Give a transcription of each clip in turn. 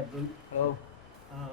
Hi Abdul. Hello,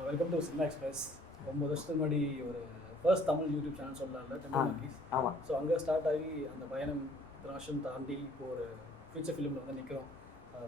welcome to cinema express. 9 வருஷத்துக்கு முன்னாடி ஒரு ஃபர்ஸ்ட் தமிழ் யூடியூப் சேனல் சொல்லலாம்ல, டெம்பிள் மங்கீஸ். ஆமாம். ஸோ அங்கே ஸ்டார்ட் ஆகி அந்த பயணம் இத்தனை வருஷம் தாண்டி இப்போ ஒரு ஃபியூச்சர் ஃபிலிமில் வந்து நிற்கிறோம்.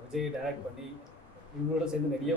விஜய் டைரக்ட் பண்ணி இவங்களோட சேர்ந்து நிறைய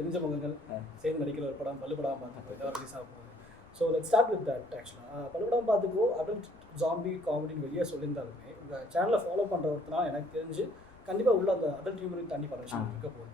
தெரிஞ்ச முகங்கள் சேர்ந்து நடிக்கிற ஒரு படம் பள்ளுப்படாமல் பார்த்துக்கோ, இதாக ரிலீஸ் ஆக போகுது. So let start with that. ஆக்சுவலாக பள்ளுப்படாமல் பார்த்துக்கோ அடல்ட் ஜாம்பி காமெடின்னு வெளியே சொல்லியிருந்தாலுமே உங்கள் சேனலை ஃபாலோ பண்ணுற ஒருத்தனா எனக்கு தெரிஞ்சு கண்டிப்பாக உள்ள அந்த அடல்ட் ஹியூமரையும் தாண்டி பல விஷயம் இருக்க போகுது.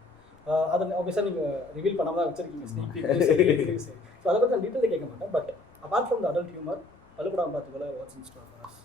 அதை ஆப்வியஸாக நீங்கள் ரிவீல் பண்ணாமல் தான் வச்சிருக்கீங்க, ஸ்னீக் பீக். ஸோ அதை பற்றி நான் டீட்டெயிலாக கேட்க மாட்டேன். But apart from the adult humour, பள்ளுப்படாமல் பார்த்துக்கோல what's in store for us?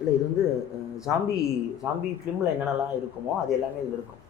இல்லை, இது வந்து ஜாம்பி ஃபிலிமில் என்னென்னலாம் இருக்குமோ அது எல்லாமே இதில் இருக்கும்.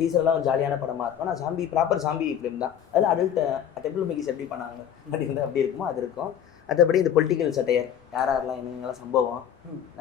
டீசர்லாம் ஒரு ஜாலியான படமாக இருக்கும். ஆனால் ப்ராப்பர் ஜாம்பி ஃபிலிம் தான். அதில் அடல்ட் டெம்பிள் மங்கீஸ் எப்படி பண்ணாங்க அப்படின்னு அப்படி இருக்குமோ அது இருக்கும். மற்றபடி இந்த பொலிட்டிக்கல் சட்டையர் யாரெல்லாம் என்னென்னலாம் சம்பவம்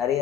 நிறைய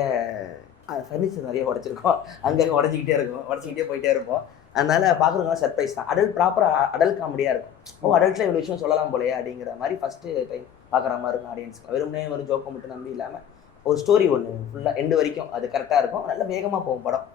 ஃபர்னிச்சர் நிறைய உடச்சிருக்கோம், அங்கங்கே உடச்சிக்கிட்டே போயிட்டே இருப்போம். அதனால் பார்க்குறவங்களாம் சர்ப்ரைஸ் தான். ப்ராப்பராக அடல்ட் காமெடியாக இருக்கும். அடல்ட்டில் இவ்வளோ விஷயம் சொல்லலாம் போலையே அப்படிங்கிற மாதிரி ஃபஸ்ட்டு டைம் பார்க்குற மாதிரி இருக்கும் ஆடியன்ஸ்க்கு. வெறுமனே ஒரு ஜோக்கை மட்டும் நம்பி இல்லாமல் ஒரு ஸ்டோரி ஒன்று ஃபுல்லாக எண்டு வரைக்கும் அது கரெக்டாக இருக்கும். நல்ல வேகமாக போகும் படம்.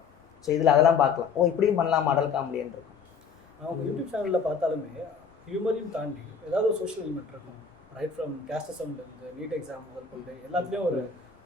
ஸோ இதில் அதெல்லாம் பார்க்கலாம். இப்படியும் பண்ணலாம் அடல்ட் காமெடின்னு இருக்கும். அவங்க யூடியூப் சேனலில் பார்த்தாலுமே ஹியூமரையும் தாண்டி ஏதாவது ஒரு சோஷியல் எலிமெண்ட் இருக்கும். ரைட் ஃப்ரம் கேஸ்டிசம்லேருந்து நீட் எக்ஸாம் முதல் கொண்டு எல்லாத்துலேயும் ஒரு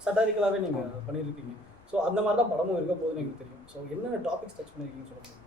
சட்டாரிக்கலாகவே நீங்கள் பண்ணியிருக்கீங்க. ஸோ அந்த மாதிரி தான் படமும் இருக்க போகுதுன்னு எனக்கு தெரியும். ஸோ என்னென்ன டாபிக்ஸ் டச் பண்ணியிருக்கீங்கன்னு சொல்லுங்கள்.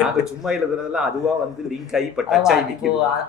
நாங்க சும்மா எழுதுறதெல்லாம் அதுவா வந்து லிங்க் ஆகி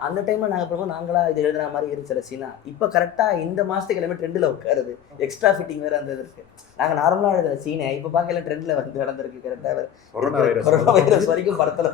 அந்த டைம்ல நாங்களா இது எழுதுற மாதிரி இருந்துச்சு சீனா. இப்ப கரெக்டா இந்த மாசத்துக்கு எல்லாமே ட்ரெண்ட்ல உட்காருது. எக்ஸ்ட்ரா ஃபிட்டிங் வேற அந்த இருக்கு. நாங்க நார்மலா எழுதுற சீனை இப்ப பாக்கல ட்ரெண்ட்ல வந்து நடந்திருக்கு. கரெக்டா கொரோனா வைரஸ் வரைக்கும் படத்துல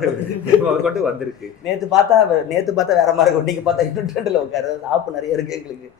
கொண்டு வந்திருக்கு. நேத்து பார்த்தா வேற மாதிரி இருக்கும், நீங்க பார்த்தா இன்னும் ட்ரெண்ட்ல உட்காரு. ஆப்பு நிறைய இருக்கு எங்களுக்கு.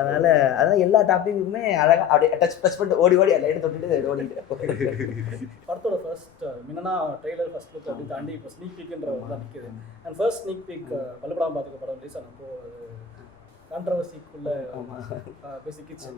அதனால எல்லா டாபிக்குமே அழகாக அப்படியே டச் பண்ணிட்டு ஓடி அதை எடுத்து தொட்டுட்டு ஓடிட்டு. படத்தோட ஃபர்ஸ்ட் முன்னா ட்ரெய்லர் ஃபர்ஸ்ட் லுக் அப்படி தாண்டி இப்போ ஸ்னீக் பீக்ன்ற தான் நிற்குது. அண்ட் ஃபர்ஸ்ட் ஸ்னீக் பீக் பள்ளுப்படாமல் பார்த்துக்க படம் ரிலீஸ் ஆனப்போ கான்ட்ரவர்சிக்குள்ள பேசிக்கிச்சு.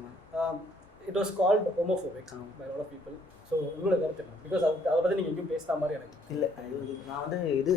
It was called homophobic by lot of people. So உங்களோட கருத்து என்ன? பிகாஸ் அதை பற்றி நீங்கள் எங்கேயும் பேசுகிற மாதிரி எனக்கு இல்லை. நான் வந்து இது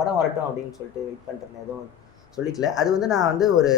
படம் வரட்டும் அப்படின்னு சொல்லிட்டு வெயிட் பண்ணிட்டேன், எதுவும் சொல்லிக்கல. அது வந்து நான் வந்து ஒரு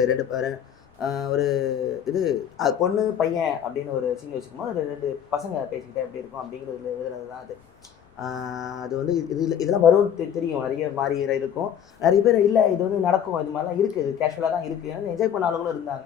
இது பொண்ணு பையன் அப்படின்னு ஒரு சீன் வச்சுக்கும்போது 2 பசங்க பேசிக்கிட்டே எப்படி இருக்கும் அப்படிங்கிறதுல எழுதுனது தான் அது. அது வந்து இதெல்லாம் வரும் தெரியும், நிறைய மாறி இருக்கும். நிறைய பேர் இல்லை இது வந்து நடக்கும், இது மாதிரிலாம் இருக்குது, கேஷுவலாக தான் இருக்குது, என்ஜாய் பண்ண ஆளுங்களும் இருந்தாங்க.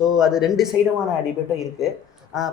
ஸோ அது 2 சைடுமான டிபேட்டும் இருக்குது.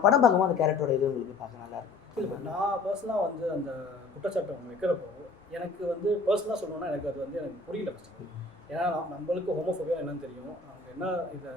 படம் பார்க்கும்போது அந்த கேரக்டரோட இது உங்களுக்கு பார்க்க நல்லாயிருக்கும். இல்லை, நான் பர்சனலாக வந்து அந்த குற்றச்சாட்டை அவங்க வைக்கிறப்போ எனக்கு வந்து பர்சனலாக சொல்லணும்னா எனக்கு அது வந்து எனக்கு புரியல ஃபஸ்ட்டு. ஏன்னா நம்மளுக்கு ஹோமோஃபோபியா என்னன்னு தெரியும், அவங்க என்ன இதை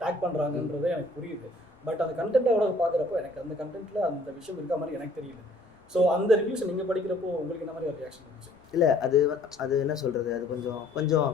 டேக் பண்ணுறாங்கன்றதே எனக்கு புரியுது. பட் அந்த கண்டென்ட்டை எவ்வளோ பார்க்குறப்போ எனக்கு அந்த கண்டென்ட்டில் அந்த விஷயம் இருக்க மாதிரி எனக்கு தெரியல. ஸோ அந்த ரிவ்யூஸை நீங்கள் படிக்கிறப்போ உங்களுக்கு என்ன மாதிரி ஒரு ரியாக்ஷன் இருந்துச்சு? இல்லை, அது என்ன சொல்கிறது, அது கொஞ்சம்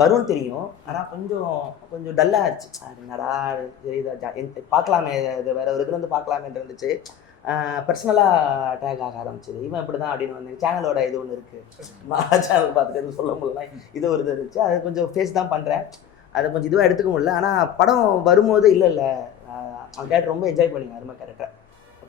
வரும்னு தெரியும். ஆனால் கொஞ்சம் டல்லாக ஆச்சு. என்னடா தெரியுதா பார்க்கலாமே, இது வேறு ஒரு இதில் வந்து பார்க்கலாமேன்னு இருந்துச்சு. பர்சனலாக அட்டாக் ஆக ஆரம்பிச்சிது. இவன் இப்படி தான் அப்படின்னு வந்து சேனலோட இது ஒன்று இருக்குது, சேனல் பார்த்துட்டு எதுவும் சொல்ல முடியல. இது ஒரு இது இருந்துச்சு. அது கொஞ்சம் ஃபேஸ் தான் பண்ணுறேன், அதை கொஞ்சம் இதுவாக எடுத்துக்க முடியல. ஆனால் படம் வரும்போது இல்லை அந்த கேரக்டர் ரொம்ப என்ஜாய் பண்ணிங்க. அருமை கேரக்டர்.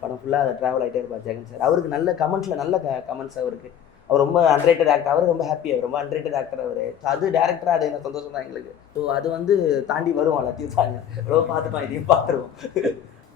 படம் ஃபுல்லாக அதை ட்ராவல் ஆகிட்டே இருப்பார் ஜெகன் சார். அவருக்கு நல்ல கமெண்ட்ஸில் நல்ல கமெண்ட்ஸ் அவருக்கு. அவர் ரொம்ப அன்ரேட்டட் ஆக்டர். அவர் ரொம்ப ஹாப்பியாக ரொம்ப அன்ரேட்டட் ஆக்டர் அவர். அது டேரக்டராக அது என்ன சந்தோஷம் தான் எங்களுக்கு. ஸோ அது வந்து தாண்டி வரும், எல்லாத்தையும் தாங்க ரொம்ப பார்த்துட்டோம், இதையும் பார்த்துருவோம்.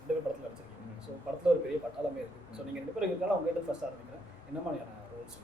படத்தில் நடிச்சிருக்கீங்க. ஸோ படத்தில் ஒரு பெரிய பட்டாளமே இருக்குது. ஸோ நீங்கள் 2 பேரும் இருக்காலும் அவங்க ஃபர்ஸ்ட் ஆரம்பிக்கிறேன், என்ன மாதிரியான ரோல்ஸ்?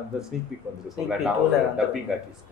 அந்த ஸ்னீக் பீக் வந்து டப்பிங் ஆர்டிஸ்ட்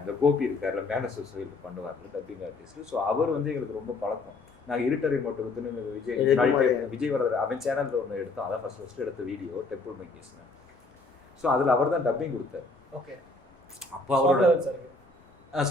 இந்த கோபி இருக்கார்ல, மேனசோசியல் பண்ணுவார்ல டப்பிங் ஆர்டிஸ்ட். ஸோ அவர் வந்து எங்களுக்கு ரொம்ப பழக்கம். நாங்கள் இருட்டரை மட்டும் விஜய் வர அவன் சேனலில் ஒன்று எடுத்தோம். அதான் ஃபர்ஸ்ட் எடுத்த வீடியோ டெம்பிள் மங்கீஸ்னு. ஸோ அதில் அவர் தான் டப்பிங் கொடுத்தார். ஓகே. அப்போ அவரோட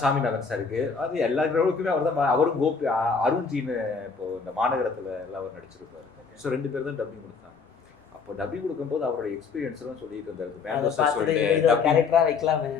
சாமிநாதன் சாருக்கு அது எல்லா ரோலுக்குமே அவர் தான். அவரும் கோபி அருண்ஜின்னு இப்போ இந்த மாநகரத்தில் எல்லாம் அவர் நடிச்சிருப்பாரு. ஸோ 2 பேர் தான் டப்பிங் கொடுத்தாங்க. அப்போ டப்பிங் கொடுக்கும்போது அவரோட எக்ஸ்பீரியன்ஸ்லாம் சொல்லிட்டு இருந்தாரு.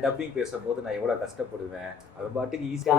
டப்பிங் பேசும்போது நான் எவ்வளோ கஷ்டப்படுவேன், அவன் பாட்டுக்கு ஈஸியாக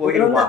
போயிடுமா,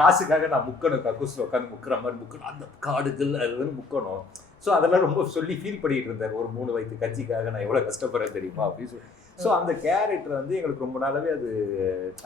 காசுக்காக நான் முக்கணும், கக்கூசில் உட்காந்து முக்கிற மாதிரி முக்கணும், அந்த காடுகள் அது வந்து முக்கணும். ஸோ அதெல்லாம் ரொம்ப சொல்லி ஃபீல் பண்ணிட்டு இருந்தார். ஒரு 3 வயது கட்சிக்காக நான் எவ்வளோ கஷ்டப்படுறேன் தெரியுமா அப்படின்னு சொல்லி. ஸோ அந்த கேரக்டர் வந்து எங்களுக்கு ரொம்ப நாளாவே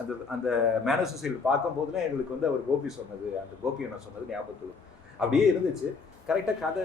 அது அந்த மேனசோசியல் பார்க்கும்போதுலாம் எங்களுக்கு வந்து அவர் கோபி சொன்னது, அந்த கோபி என்ன சொன்னது ஞாபகத்துக்கு அப்படியே இருந்துச்சு. கரெக்டாக கதை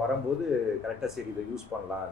வரும்போது கரெக்டாக சரி இதை யூஸ் பண்ணலாம்.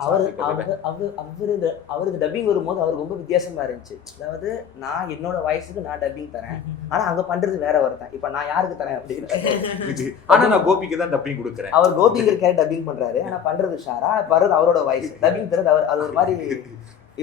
அவருக்கு டப்பிங் வரும்போது அவருக்கு ரொம்ப வித்தியாசமா இருந்துச்சு. அதாவது நான் என்னோட வாய்ஸுக்கு நான் டப்பிங் தரேன், ஆனா அங்க பண்றது வேற ஒருத்தன். இப்ப நான் யாருக்கு தரேன் அப்படின்னு, ஆனா நான் கோபிக்கு தான் டப்பிங் கொடுக்குறேன். அவர் கோபிங்கிற டப்பிங் பண்றாரு, ஆனா பண்றது ஷாரா, வர்றது அவரோட வாய்ஸ். டப்பிங் தரது அவர். அது ஒரு மாதிரி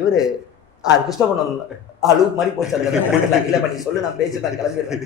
இவரு அது கிறிஸ்டோபர் லூப் மாதிரி போச்சு. இல்ல பண்ணி சொல்லு, நான் பேசி நான் கிளம்பிடுறேன்.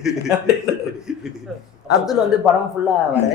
அப்துல் வந்து படம் ஃபுல்லா வர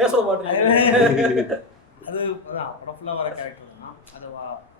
பேச மாட்டேன். அது படம் ஃபுல்லா வர கேரக்டர் தான். அது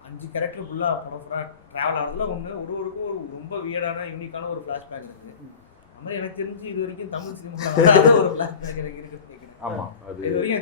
5 கேரக்டர் ஃபுல்லா படம் ஃபுல்லா டிராவல் ஆனதுல ஒருவருக்கும் ரொம்ப வியர்டான யூனிக்கான ஒரு ஃபிளாஷ்பேக் இருக்கு. அந்த மாதிரி எனக்கு தெரிஞ்சு இது வரைக்கும் தமிழ் சினிமாவில் ஒரு ஃபிளாஷ்பேக் எனக்கு இருக்கு. ஆமா, அது இது வரைக்கும்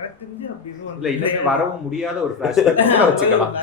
எனக்கு தெரிஞ்சு அப்படி இல்ல, இன்னுமே வரவும் முடியாத ஒரு ஃபிளாஷ்பேக் வச்சுக்கலாம்.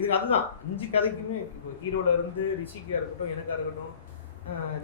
இது அதுதான் 5 கதைக்குமே. இப்போ ஹீரோல இருந்து ரிஷிக்கா இருக்கட்டும், எனக்கா இருக்கட்டும்,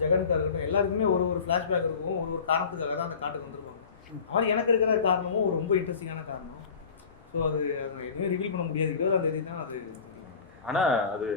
ஜெகனுக்கா இருக்கட்டும், எல்லாருக்குமே ஒரு ஃபிளாஷ்பேக் இருக்கும். ஒரு காரணத்துக்காக தான் அந்த காட்டுக்கு வந்துருவாங்க. அவர் எனக்கு இருக்கிற காரணமும் ஒரு ரொம்ப இன்ட்ரெஸ்டிங்கான காரணம். ஸோ அது எதுவுமே ரிவீல் பண்ண முடியாது. 20ஆம் தான் அது. ஆனா அது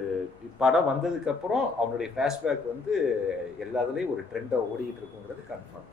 படம் வந்ததுக்கு அப்புறம் அவனுடைய ஃபிளாஷ்பேக் வந்து எல்லாத்துலயும் ஒரு ட்ரெண்டா ஓடிட்டு இருக்குங்கிறது கன்ஃபார்ம்.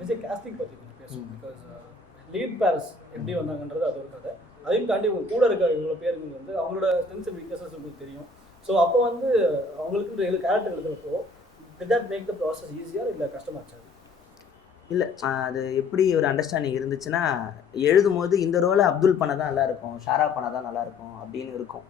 விஜய் காஸ்டிங் பத்தி பேசுவோம். பிகாஸ் லீட் பேரஸ் எப்படி வந்தாங்கன்றது அது ஒரு கதை. அதையும் தாண்டி உங்க கூட இருக்க இவ்வளோ பேருக்கு வந்து அவங்களோட ஸ்ட்ரென்த்ஸ் அண்ட் வீக்னஸஸ் உங்களுக்கு தெரியும். ஸோ அப்போ வந்து அவங்களுக்கு character எழுதுறப்போ did that make the process easier இல்லை கஷ்டமாச்சா? இல்லை, அது எப்படி ஒரு அண்டர்ஸ்டாண்டிங் இருந்துச்சுன்னா, எழுதும் போது இந்த ரோலை அப்துல் பண்ண தான் நல்லாயிருக்கும், ஷாரா பண்ண தான் நல்லாயிருக்கும் அப்படின்னு இருக்கும்.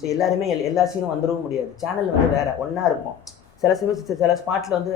ஸோ எல்லாருமே எல்லா சீனும் வந்துடவும் முடியாது. சேனல் வந்து வேறு ஒன்றா இருக்கும். சில ஸ்பாட்டில் வந்து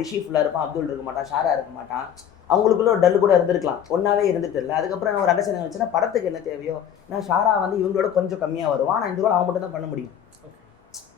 ரிஷி ஃபுல்லாக இருப்பான், அப்துல் இருக்க மாட்டான், ஷாரா இருக்க மாட்டான். அவங்களுக்குள்ள ஒரு டல்லு கூட இருந்திருக்கலாம், ஒன்றாவே இருந்துட்டு இல்லை. அதுக்கப்புறம் ஒரு அண்டர்ஸ்டாண்டிங் வச்சுன்னா படத்துக்கு என்ன தேவையோ, ஏன்னா ஷாரா வந்து இவங்களோட கொஞ்சம் கம்மியாக வருவான், ஆனால் இந்த ரோல் அவன் மட்டும் தான் பண்ண முடியும்.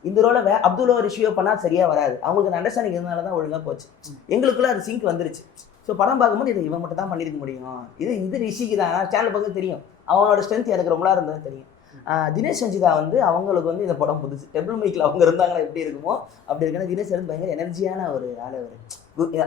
இந்த ரோலை அப்துல்லோ ரிஷியோ பண்ணால் சரியாக வராது. அவங்களுக்கு அந்த அண்டர்ஸ்டாண்டிங் இருந்தனால தான் ஒழுங்காக போச்சு. எங்களுக்குள்ள அது சிங்க் வந்துருச்சு. ஸோ படம் பார்க்கும்போது இதை இவன் மட்டும் தான் பண்ணியிருக்க முடியும், இது ரிஷிக்கு தான். சேனல் பக்கம் தெரியும், அவனோட ஸ்ட்ரென்த் எனக்கு ரொம்ப இருந்தது தெரியும். தினேஷ் சஞ்சிதா வந்து அவங்களுக்கு வந்து இந்த படம் புதுசு. டெபிள் மைக்கில் அவங்க இருந்தாங்கன்னா எப்படி இருக்குமோ அப்படி இருக்குன்னா, தினேஷ் வந்து பயங்கர எனர்ஜியான ஒரு ஆள்.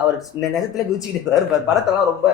அவர் நெசத்துல குதிச்சுக்கிட்டு இருப்பார். படத்தெல்லாம் ரொம்ப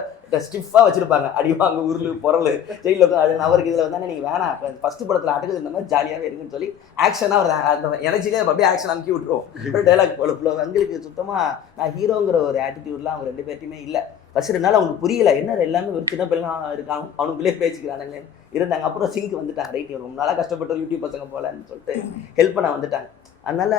ஸ்டிஃபாக வச்சிருப்பாங்க, அடிவாங்க உருள் பொருள் ஜெயிலில் உட்காந்து. அவருக்கு இதில் வந்தானே நீங்கள் வேணாம், ஃபர்ஸ்ட் படத்தில் அடக்குது இந்த மாதிரி ஜாலியாகவே இருக்குன்னு சொல்லி ஆக்ஷனாக அவர் அந்த எனர்ஜிலே அப்படியே ஆக்ஷன் அமுக்கி விட்டுருவோம். ஒரு டைலாக் போல ஃபுல்லாக. எங்களுக்கு சுத்தமாக நான் ஹீரோங்கிற ஒரு ஆட்டிடியூட்லாம் அவங்க 2 பேர்ட்டையுமே இல்லை. ஃபர்ஸ்ட் 2 நாள் அவங்களுக்கு புரியல, என்ன எல்லாமே ஒரு சின்ன பிள்ளைங்க இருக்காங்க, அவனுக்குள்ளே பேசிக்கிறானுங்களே இருந்தாங்க. அப்புறம் சிங்க் வந்துட்டாங்க. ரைட், ரொம்ப நாளாக கஷ்டப்பட்டு யூடியூப் பசங்க போகலன்னு சொல்லிட்டு ஹெல்ப் பண்ண வந்துட்டாங்க. அதனால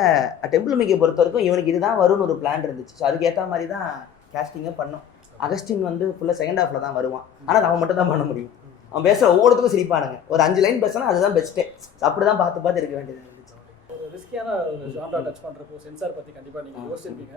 டெம்பிள் மேக்கை பொறுத்த வரைக்கும் இவனுக்கு இதுதான் வரும்னு ஒரு பிளான் இருந்துச்சு. ஸோ அதுக்கேற்ற மாதிரி தான் கேஸ்டிங்கே பண்ணோம். அகஸ்டின் வந்து ஃபுல்லாக செகண்ட் ஹாஃப்ல தான் வருவான், ஆனால் அவன் மட்டும் தான் பண்ண முடியும். அவன் பேசுகிற ஒவ்வொருத்துக்கும் சிரிப்பானுங்க. ஒரு 5 லைன் பேசினா அதுதான் பெஸ்ட்டே. அப்படி தான் பார்த்து இருக்க வேண்டியது இருந்துச்சு. ஒரு ரிஸ்கியான ஒரு ஜான்ரா டச் பண்ணுறப்போ சென்சார் பற்றி கண்டிப்பாக நீங்கள் யோசிச்சிருப்பீங்க.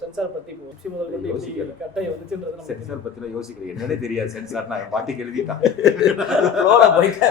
சென்சார் பற்றி இப்போ முதல் கொண்டு கட்டை வந்துச்சுன்றது சென்சார் பற்றிலாம் யோசிக்கிறேன். என்னன்னே தெரியாது. சென்சார் நான் பாட்டிக்கு எழுதிட்டான்,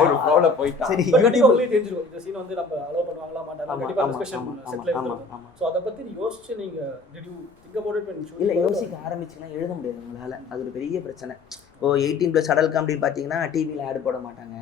ஒரு ஃப்ளோல போயிட்டான். சரி, யூடியூப்லயே தெரிஞ்சிரும் இந்த சீன் வந்து நம்ம அலோவ் பண்ணுவாங்களா மாட்டாங்களா, கண்டிப்பா டிஸ்கஷன் செட்டில் ஆகும். சோ அத பத்தி யோசிச்சு நீங்க did you think about it when you இல்ல யோசிக்க ஆரம்பிச்சீங்கன்னா எழுத முடியாது உங்களால. அது ஒரு பெரிய பிரச்சனை. இப்போ 18+ அடல்ட் காமெடி பார்த்தீங்கன்னா டிவியில் ஆட் போட மாட்டாங்க.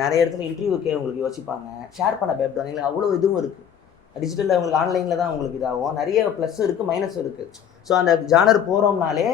நிறைய இடத்துல இன்டர்வியூக்கே உங்களுக்கு யோசிப்பாங்க, ஷேர் பண்ண பயப்படுவாங்க. அவ்வளோ இதுவும் இருக்குது. டிஜிட்டலில் உங்களுக்கு ஆன்லைனில் தான் உங்களுக்கு இதாகும். நிறைய ப்ளஸ்ஸும் இருக்குது, மைனஸும் இருக்குது. ஸோ அந்த ஜானர் போகிறோம்னாலே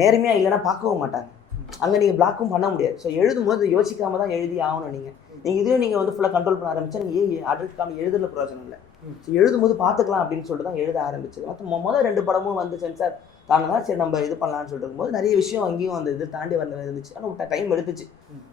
நேர்மையாக இல்லைன்னா பார்க்கவும் மாட்டாங்க. அங்கே நீங்கள் பிளாக்கும் பண்ண முடியாது. ஸோ எழுதும் போது யோசிக்காமல் தான் எழுதி ஆகணும். நீங்கள் இதுவும் நீங்கள் வந்து ஃபுல்லாக கண்ட்ரோல் பண்ண ஆரம்பிச்சா நீங்கள் அடல்ட் காமெடி எழுதுல பிரயோஜனம் இல்லை. ஸோ எழுதும் போது பார்த்துக்கலாம் அப்படின்னு சொல்லிட்டு தான் எழுத ஆரம்பிச்சது. மொத்தம் முதல் 2 படமும் வந்து சென்சார் தானே சரி நம்ம இது பண்ணலான்னு சொல்லிட்டு இருக்கும்போது நிறைய விஷயம் அங்கேயும் அந்த இது தாண்டி வந்து இருந்துச்சு. ஆனால் டைம் எடுத்துச்சு.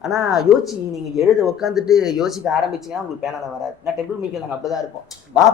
ஆனால் யோசிச்சு நீங்கள் எழுத உட்காந்துட்டு யோசிக்க ஆரம்பிச்சிங்கன்னா உங்களுக்கு பேனலில் வராது. நான் டெம்பிள் மீக்கில் நாங்கள் அப்படி தான் இருப்போம்.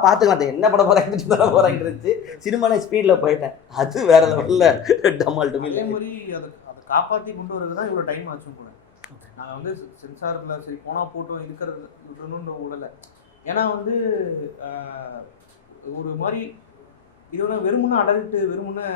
பார்த்துக்கலாம் என்ன படம் போகிறாங்க இருந்துச்சு. சினிமாவில் ஸ்பீடில் போயிட்டேன். அது வேற லெவலில் டமால் டமில். அதே மாதிரி அதை காப்பாற்றி கொண்டு வரது தான் இவ்வளோ டைம் ஆச்சும் கூட. நாங்கள் வந்து சென்சாரில் சரி போனால் போட்டோம் இருக்கிறது விடணுன்ற உடலை. ஏன்னா வந்து ஒரு மாதிரி இது வந்து வெறுமுன்னா அடல்ட்டு வெறுமுன்னா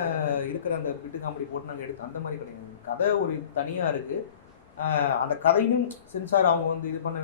இருக்கிற அந்த பிட்டு காமெடி போட்டு நாங்கள் எடுத்தோம். அந்த மாதிரி கிடையாது. கதை ஒரு தனியாக இருக்குது. அந்த கதையும் சென்சார் அவங்க வந்து இது பண்ண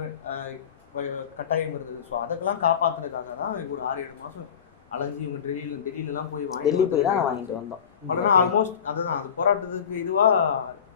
கட்டாயம் இருந்தது. ஸோ அதுக்கெல்லாம் காப்பாற்றுறதுக்காக தான் ஒரு 6-7 மாதம் அலைஞ்சி இவங்க டெல்லியிலலாம் போய் டெல்லி போய் தான் வாங்கிட்டு வந்தோம். ஆனால் ஆல்மோஸ்ட் அதுதான் அது போராட்டத்துக்கு இதுவாக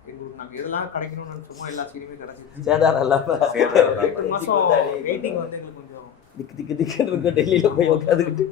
எங்களுக்கு நாங்கள் இதெல்லாம் கிடைக்கணும்னு நினச்சோமோ எல்லா சீனுமே கிடைச்சிது. சேதாரம் 8 மாதம் வெயிட்டிங் வந்து எங்களுக்கு கொஞ்சம் திக்கு திக்குன்னு இருக்கும். டெல்லியில் போய் உட்காந்துக்கிட்டு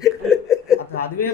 அதுவே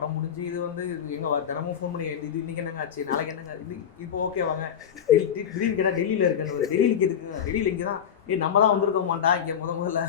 படம் முடிஞ்சு இது வந்து எங்க தினமும் ஃபோன் பண்ணி இது இன்னைக்கு என்னங்க ஆச்சு, நாளைக்கு என்னங்க இது இப்போ ஓகே வாங்க, திடீர்னு கேட்டால் டெல்லியில் இருக்கேன்னு, டெல்லிக்கு இருக்குங்க, டெல்லியில் இங்கே தான், நம்ம தான் வந்திருக்க மாட்டா இங்கே முதல்ல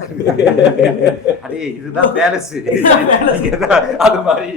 அடே இதுதான் பேலஸ் அது மாதிரி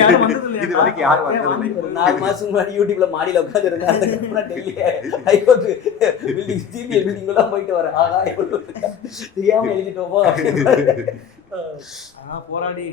யாரும் வந்தது இல்லையா? இது வரைக்கும் யாரும் வந்ததில்லை. ஒரு 4 மாசம் முன்னாடி யூடியூப்ல மாடியில உட்காந்து இருந்தேன். அதுக்கப்புறம் Delhi high court building CBI building எல்லாம் போயிட்டு வரேன். ஆகா எவ்வளவு தெரியாம எழுதிட்டோமோ. ஆனா போராடி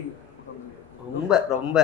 ரொம்ப ரொம்ப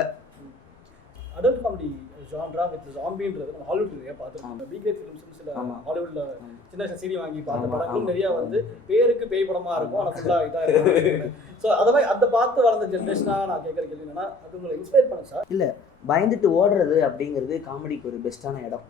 அடல்ட் காமெடி ஜான்ரா வித் ஜாம்பின்றது நம்ம ஹாலிவுட் நிறைய பார்த்துருக்கோம். பிகேட் ஃபிலிம்ஸ் சில ஹாலிவுட்ல சின்ன சின்ன சீடி வாங்கி பார்த்த படங்களும் நிறைய வந்து பேருக்கு பேய் படமா இருக்கும், ஆனால் ஃபுல்லாக இதாக இருக்கும். ஸோ அதை மாதிரி அதை பார்த்து வளர்ந்த ஜென்ரேஷனாக நான் கேட்குற கேள்வி என்னன்னா, அது உங்களை இன்ஸ்பயர் பண்ண சார்? இல்லை, பயந்துட்டு ஓடுறது அப்படிங்கிறது காமெடிக்கு ஒரு பெஸ்ட்டான இடம்.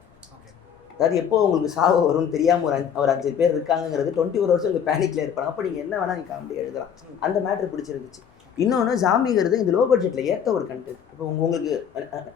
அதாவது எப்போ உங்களுக்கு சாவு வரும்னு தெரியாமல் ஒரு 5 பேர் இருக்காங்கிறது 21 வருஷம் உங்கள் பேனிக்ல இருப்பாங்க. அப்போ நீங்கள் என்ன வேணால் நீங்கள் காமெடி எழுதலாம். அந்த மேட்ரு பிடிச்சிருந்துச்சு. இன்னொன்று ஜாம்பிங்கிறது இந்த லோ பட்ஜெட்டில் ஏற்ற ஒரு கண்டென்ட். இப்போ உங்களுக்கு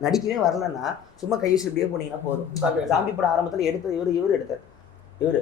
நடிக்கவே வரலன்னா சும்மா கையூஸ் இப்படியே போனீங்கன்னா போதும். ஜாம்பி படம் ஆரம்பத்தில் எடுத்தது இவர் எடுத்தார். இவர்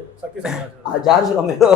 ஜார்ஜ் ரொமேரோ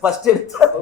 ஃபர்ஸ்ட் எடுத்தார்.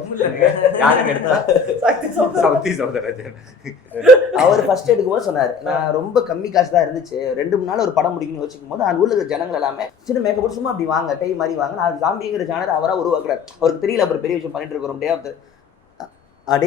அவர் ஃபர்ஸ்ட் எடுக்கும்போது சொன்னார், நான் ரொம்ப கம்மி காசு தான் இருந்துச்சு, 2-3 நாள் ஒரு படம் முடிக்கணும்னு யோசிக்கும் போது அந்த ஊரில் இருக்கிற ஜனங்கள் எல்லாமே சின்ன மேக்கப் போட்டு சும்மா அப்படி வாங்க பேய் மாதிரி வாங்க. நான் ஜாம்பிங்கிற ஜானர் அவராக உருவாக்குறாரு. அவருக்கு தெரியல அப்புறம் பெரிய விஷயம் பண்ணிட்டு இருக்கிறோம். டே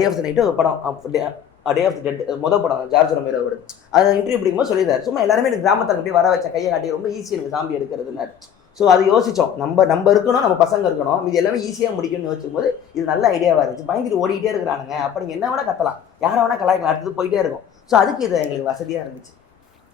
ஆஃப் த நைட்டு ஒரு படம், டே ஆஃப் த டெட் மொதல் படம் ஜார்ஜ் ரொமேரோவோட. அதை இன்டர்வியூ பிடிக்கும்போது சொல்லியிருந்தார், சும்மா எல்லாருமே எனக்கு கிராமத்தில் அப்படியே வர வச்ச கையை காட்டி ரொம்ப ஈஸி எனக்கு ஜாம்பி எடுக்கிறதுனாரு. ஸோ அது யோசித்தோம், நம்ம இருக்கணும், நம்ம பசங்க இருக்கணும், இது எல்லாமே ஈஸியாக முடிக்கணும்னு யோசிக்கும் போது இது நல்ல ஐடியாவாக இருந்துச்சு. பயந்துட்டு ஓடிக்கிட்டே இருக்கிறானுங்க, அப்போ நீங்கள் என்ன வேணால் கத்தலாம், யாரை வேணால் கலாய்க்கலாம், அடுத்தது போயிட்டே இருக்கும். ஸோ அதுக்கு இது எங்களுக்கு வசதியாக இருந்துச்சு.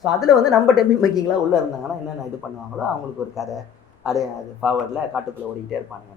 ஸோ அதில் வந்து நம்ம டெம்பிள் மேக்கிங்லாம் உள்ளே இருந்தாங்கன்னா என்னென்ன இது பண்ணுவாங்களோ அவங்களுக்கு ஒரு கதை அப்படியே அது ஃபார்வர்டில் காட்டுக்குள்ளே ஓடிக்கிட்டே இருப்பானுங்க.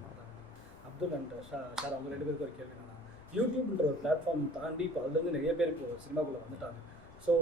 அப்துல் அண்ட் சார் அவங்க 2 பேருக்கு ஒரு கேள்வி என்னன்னா, யூடியூப்ன்ற ஒரு பிளாட்ஃபார்ம் தாண்டி இப்போ அதுலேருந்து நிறைய பேர் இப்போ சினிமாக்குள்ளே வந்துட்டாங்க. ஸோ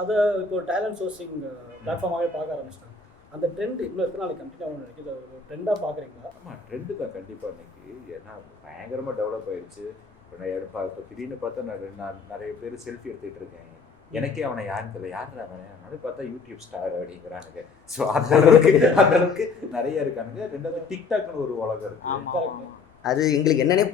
அதை இப்போ டேலண்ட் சோர்சிங் பிளாட்ஃபார்மாகவே பார்க்க ஆரம்பிச்சிட்டாங்க. அந்த ட்ரெண்ட் இன்னும் எத்தனை நாளைக்கு கண்டினியூ ஆகணும்னு நினைக்கிது? ஒரு ட்ரெண்டாக பார்க்குறீங்களா? ஆமாம், ட்ரெண்டு தான் கண்டிப்பாக இன்னைக்கு. ஏன்னா பயங்கரமாக டெவலப் ஆயிடுச்சு. இப்போ திடீர்னு பார்த்தா நான் நிறைய பேர் செல்ஃபி எடுத்துக்கிட்டு இருக்கேன். எனக்கே அவனை யாருன்னு தெரியல, யார் அவனை அவனு பார்த்தா யூடியூப் ஸ்டார் அப்படிங்கிறானுங்க. ஸோ அந்த அளவுக்கு நிறைய இருக்கானுங்க. 2வது டிக்டாக்னு ஒரு உலகம் இருக்கு. அது எங்களுக்கு என்னன்னே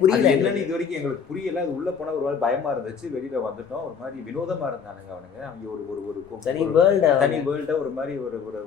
புரியல. என்னன்னு இது வரைக்கும் எங்களுக்கு புரியல. அது உள்ள போனால் ஒரு மாதிரி பயமா இருந்துச்சு, வெளியில வந்துட்டோம். ஒரு மாதிரி வினோதமா இருந்தானுங்க அவனுங்க. அவங்க ஒரு தனி வேர்ல்ட ஒரு மாதிரி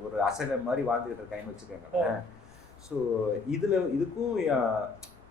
ஒரு அசல மாதிரி வாழ்ந்துகிட்டு இருக்காங்கன்னு வச்சுக்கோங்க. ஸோ இதுக்கும்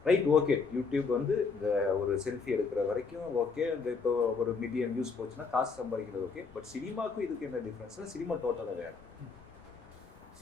ரைட், ஓகே, யூடியூப் வந்து இந்த ஒரு செல்ஃபி எடுக்கிற வரைக்கும் ஓகே, இந்த இப்போ ஒரு மில்லியன் வியூஸ் போச்சுன்னா காசு சம்பாதிக்கிறது ஓகே. பட் சினிமாவுக்கும் இதுக்கு என்ன டிஃப்ரென்ஸ்னா, சினிமா டோட்டலாக வேறு.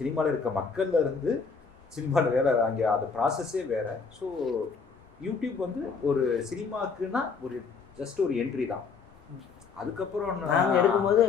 சினிமாவில் இருக்க மக்கள்ல இருந்து சினிமாவில் வேலை அங்கே அந்த ப்ராசஸே வேறு. ஸோ யூடியூப் வந்து ஒரு சினிமாக்குன்னா ஜஸ்ட் ஒரு என்ட்ரி தான். அதுக்கப்புறம் நாங்கள் எடுக்கும்போது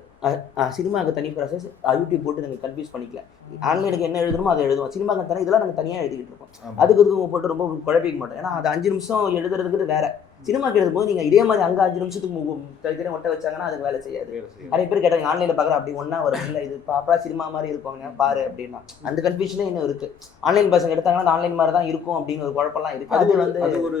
சினிமாவுக்கு தனி ப்ராசஸ், யூடியூப் போட்டு நாங்கள் கன்ஃபியூஸ் பண்ணிக்கல. ஆன்லைனுக்கு என்ன எழுதணுமோ அதை எழுதுவோம். சினிமாக்கு தனி இதெல்லாம் நாங்கள் தனியாக எழுதிக்கிட்டு இருக்கோம். அதுக்கு போட்டு ரொம்ப குழப்பிக்க மாட்டோம். ஏன்னா அது 5 நிமிஷம் எழுதுறதுக்கு வேற. சினிமாக்கு எழுதும்போது நீங்கள் இதே மாதிரி அங்கே 5 நிமிஷத்துக்கு தனித்தனியாக ஒட்ட வச்சாங்கன்னா அதுக்கு வேலை செய்யாது. நிறைய பேர் கேட்டாங்க ஆன்லைனில் பார்க்குற அப்படி ஒன்றா வரும், இல்லை இது பாப்பா சினிமா மாதிரி இருக்குவாங்க பாரு அப்படின்னா. அந்த கன்ஃபியூஷனே இன்னும் இருக்குது. ஆன்லைன் பசங்க எடுத்தாங்கன்னா அந்த ஆன்லைன் மாதிரி தான் இருக்கும் அப்படின்னு ஒரு குழப்பம்லாம் இருக்குது. அது வந்து அது ஒரு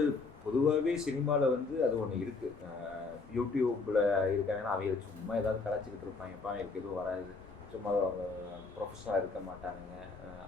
பொதுவாகவே சினிமாவில் வந்து அது ஒன்று இருக்குது. யூடியூப்பில் இருக்காங்கன்னா அவங்க சும்மா ஏதாவது கலாச்சிக்கிட்டு இருப்பாங்கப்பா, எனக்கு எதுவும் வராது, சும்மா ப்ரொஃபஷனலாக இருக்க மாட்டானுங்க,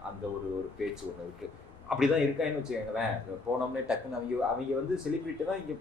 அந்த ஒரு பேச்சு ஒன்று இருக்குது. அப்படி தான் இருக்காங்கன்னு வச்சுக்கோங்களேன். போனோம்னே டக்குன்னு அவங்க வந்து செலிப்ரிட்டி தான் இங்கே,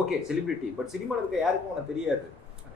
ஓகே செலிப்ரிட்டி. பட் சினிமாவில் இருக்க யாருக்கும் உனக்கு தெரியாது.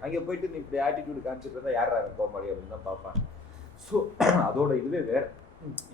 அங்கே போயிட்டு நீ இப்படி ஆட்டிடியூட் காமிச்சிட்டு இருந்தால் யாரா போக முடியும் அப்படின்னு தான் பார்ப்பாங்க. ஸோ அதோட இதுவே வேறு,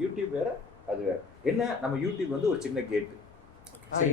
யூடியூப் வேறு, அது வேறு. என்ன, நம்ம யூடியூப் வந்து ஒரு சின்ன கேட்டு.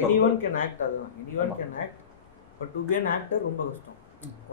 எனிவன் கேன் ஆக்ட், அதுதான் anyone can act. But to be an actor ரொம்ப கஷ்டம்.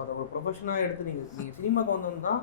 அதை ஒரு ப்ரொஃபஷனாக எடுத்து நீங்கள் சினிமாவுக்கு வந்தோம்னா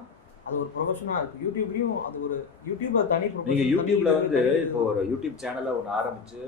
அது ஒரு ப்ரொஃபஷனாக இருக்குது. யூடியூப்லேயும் அது ஒரு யூடியூப் அது தனி ப்ரொஃபஷன். நீங்கள் யூடியூப்பில் வந்து இப்போ ஒரு யூடியூப் சேனலை ஒன்று ஆரம்பித்து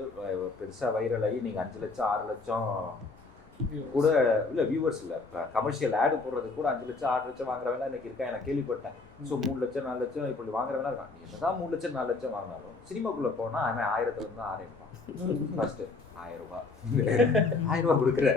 பெருசாக வைரல் ஆகி நீங்கள் 5 லட்சம் 6 லட்சம் கூட இல்லை வியூவர்ஸ் இல்லை, இப்போ கமர்ஷியல் ஆடு போடுறதுக்கு கூட 5 லட்சம் 6 லட்சம் வாங்குறவங்க இன்னைக்கு இருக்கா, எனக்கு கேள்விப்பட்டேன். ஸோ 3 லட்சம் 4 லட்சம் இப்படி வாங்குறவங்க இருக்காங்க. என்னதான் 3 லட்சம் 4 லட்சம் வாங்கினாலும் சினிமாக்குள்ளே போனால் அவன் 1000லேருந்து தான் ஆரம்பிப்பான். ஃபர்ஸ்ட் 1000 ரூபாய் 1000 ரூபாய் கொடுக்குற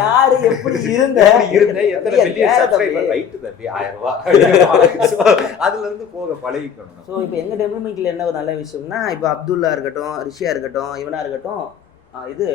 யாரு எப்படி இருந்த எத்தனை மில்லியன் சப்ஸ்கிரைபர் ரைட்டு தம்பி 1000 ரூபாய் அதுல இருந்து போக பழகிக்கணும். ஸோ இப்போ எங்க டெவலப்மெண்ட்ல என்ன ஒரு நல்ல விஷயம்னா, இப்போ அப்துல்லா இருக்கட்டும், ரிஷியா இருக்கட்டும், இவனா இருக்கட்டும், இது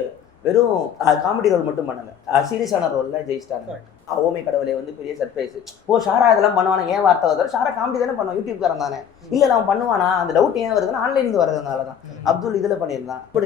வெறும் காமெடி ரோல் மட்டும் பண்ணல, சீரியஸான ரோல்ல ஜெயிச்சிட்டாங்க. ஓமே கடவுளே வந்து பெரிய சர்ப்ரைஸ். ஓ ஷாரா இதெல்லாம் பண்ணுவானா, ஏன் வார்த்தை வருது, ஷாரா காமெடி தானே பண்ணுவான், யூடியூப்காரன் தானே, இல்லை அவன் பண்ணுவானா, அந்த டவுட் ஏன் வருதுன்னா ஆன்லைன்லேருந்து வரதுனால தான். அப்துல் இதில் பண்ணியிருந்தான், சூப்பர்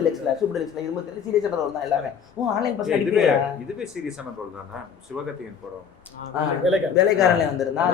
டெலிக்ஸில் இருபத்தி சீரியஸான ரோல் தான் எல்லாமே. ஓ ஆன்லைன் பர்சன் இதுவே சீரியஸான ரோல் தானே. சிவகார்த்திகேயன் படம் வேலைக்காரன்ல வந்திருந்தான்.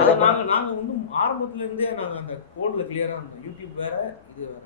நாங்கள் வந்து ஆரம்பத்துல இருந்தே நாங்கள் அந்த கோடில் கிளியராக இருந்தோம். யூடியூப் வேற இது வேற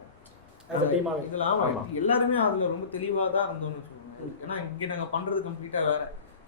இதெல்லாம் எல்லாருமே அதில் ரொம்ப தெளிவாக தான் இருந்தோம்னு சொல்லுவாங்க. ஏன்னா இங்கே நாங்கள் பண்ணுறது கம்ப்ளீட்டாக வேற,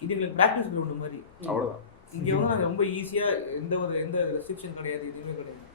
இது எங்களுக்கு ப்ராக்டிஸ் கிரவுண்ட் மாதிரி. அவ்வளோதான். இங்கே வந்து நாங்கள் ரொம்ப ஈஸியாக எந்த ரெஸ்ட்ரிக்ஷன் கிடையாது, எதுவுமே கிடையாது.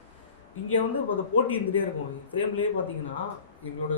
இங்கே வந்து இப்போ அந்த போட்டி இருந்துகிட்டே இருக்கும். ஃப்ரேம்லேயே பார்த்தீங்கன்னா எங்களோட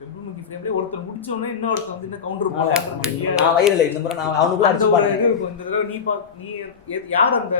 டெம்பிள் மங்கி ஃப்ரேம்லேயே ஒருத்தர் முடிச்சோடனே இன்னொருத்தர் வந்து என்ன கவுண்டர் நான் வயிறில் இந்த முறை நான் அவனுக்குள்ள அடிச்சு இந்த தடவை நீ யார் அந்த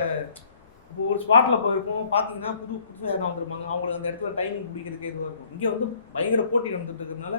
இப்போ ஒரு ஸ்பாட்டில் போயிருக்கோம் பார்த்தீங்கன்னா புதுசாக யாரும் வந்துருப்பாங்க, அவங்களுக்கு அந்த இடத்துல டைமிங் பிடிக்கிறதுக்கு இதுவாக இருக்கும். இங்கே வந்து பயங்கர போட்டி நடந்துட்டு இருக்கிறதுனால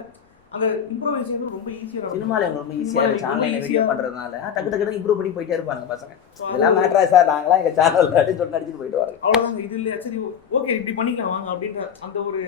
அந்த இம்ப்ரோவைசேஷன் ரொம்ப ஈஸியாக சினிமாவில் ரொம்ப ஈஸியாக இருந்துச்சு. ஆன்லைனில் வீடியோ பண்ணுறதுனால டக்கு டக்கு இம்ப்ரூவ் பண்ணி போயிட்டே இருப்பாங்க பசங்க. இதெல்லாம் மேட்ரா சார், நாங்களாம் எங்கள் சேனலில் அப்படின்னு சொல்லிட்டு அடிச்சுட்டு போயிட்டு வரோம். அவ்வளோதாங்க. இது இல்லையா சரி ஓகே இப்படி பண்ணிக்கலாம் வாங்க அப்படின்ற அந்த ஒரு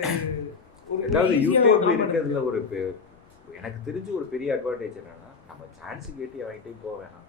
அதாவது யூடியூப் இருக்கிறதுல ஒரு எனக்கு தெரிஞ்ச ஒரு பெரிய அட்வான்டேஜ் என்னன்னா, நம்ம சான்ஸ் கேட்டு அவங்ககிட்டயும் போக வேணாம்.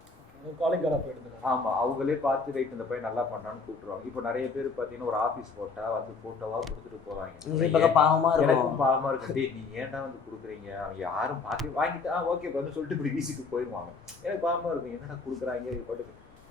காலிங்காரா போயிடுது. ஆமா, அவங்களே பார்த்து ரைட் இந்த பையன் நல்லா பண்றான்னு கூப்பிட்டுருவாங்க. இப்போ நிறைய பேர் பார்த்தீங்கன்னா ஒரு ஆஃபீஸ் போட்டா வந்து போட்டோவா கொடுத்துட்டு போவாங்க. பாவமா எனக்கும் பாவமா இருக்கு, டே நீ ஏன்டா வந்து கொடுக்குறீங்க, அவங்க யாரும் பார்த்து வாங்கிட்டு ஓகே வந்து சொல்லிட்டு இப்படி வீசிட்டு போயிடுவாங்க. எனக்கு பாவமா இருக்கும், என்னடா கொடுக்குறாங்க போட்டு.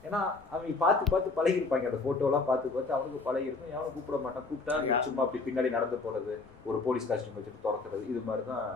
ஏன்னா அவங்க பார்த்து பழகிருப்பாங்க, அந்த போட்டோலாம் பார்த்து அவனுக்கு பழகிருக்கும். யாரும் கூப்பிட மாட்டான், கூப்பிட்டா சும்மா அப்படி பின்னாடி நடந்து போறது, ஒரு போலீஸ் காஸ்டியூம் வச்சுட்டு துரத்துறது, இது மாதிரி தான்.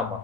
ஆமா,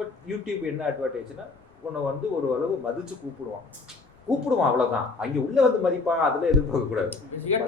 பட் யூடியூப் என்ன அட்வான்டேஜ்னா உன்னை வந்து ஒரு அளவு மதிச்சு கூப்பிடுவான் அவ்வளவுதான். அங்க உள்ள வந்து மதிப்பான், அதுல எதிர்பார்க்க கூடாது.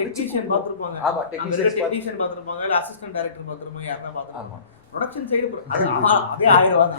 டெக்னீஷியன் பார்த்திருப்பாங்க. ஆமா, டெக்னீஷியன் பார்த்திருப்பாங்க, இல்ல அசிஸ்டன்ட் டைரக்டர் பார்த்திருப்பாங்க, யாரா பார்த்திருப்பாங்க. ஆமா, ப்ரொடக்ஷன் சைடு அதே 1000 ரூபாய்.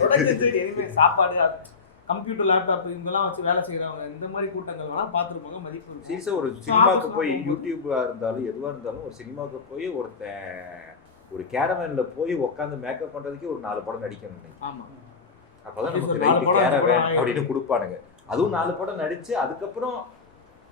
ப்ரொடக்ஷன் சைடு எதுவுமே சாப்பாடு, கம்ப்யூட்டர், லேப்டாப் இவங்கெல்லாம் வச்சு வேலை செய்யறவங்க இந்த மாதிரி கூட்டங்கள் வேணா பார்த்துருப்பாங்க, மதிப்பு. சீரியஸா ஒரு சினிமாவுக்கு போய் யூடியூபா இருந்தாலும் எதுவா இருந்தாலும் ஒரு சினிமாவுக்கு போய் ஒரு கேரவேன்ல போய் உட்காந்து மேக்கப் பண்றதுக்கே ஒரு 4 படம் நடிக்கணும். ஆமா, அப்பதான் நமக்கு ரைட்டு கேரவேன் அப்படின்னு கொடுப்பானுங்க. அதுவும் 4 படம் நடிச்சு அதுக்கப்புறம்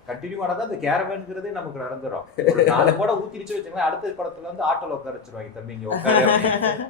கண்டினியூ ஆனதான் அந்த கேரவேன்ங்கிறதே நமக்கு நடந்துடும். 4 படம் ஊத்திருச்சு வச்சுங்களேன், அடுத்த படத்துல வந்து ஆட்டோல உட்கார வச்சிருவாங்க, தம்பி இங்க உட்காரு.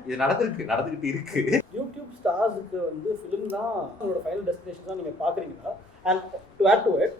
இது நடந்துகிட்டு இருக்கு. யூடியூப் ஸ்டார்ஸுக்கு வந்து ஃபிலிம் தான் உங்களோட ஃபைனல் டெஸ்டினேஷன் தான் நீங்க பாக்குறீங்களா? And to add to it,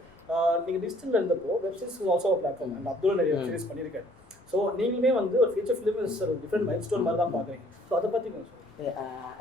நீங்க டிஜிட்டல்ல இருந்தப்போ web series is also platform. And Abdul நிறைய வெப் சீரிஸ் பண்ணியிருக்காரு. ஸோ நீங்களுமே வந்து ஒரு future film is different milestone மாதிரி தான் பார்க்குறீங்க. ஸோ அதை பற்றி கொஞ்சம்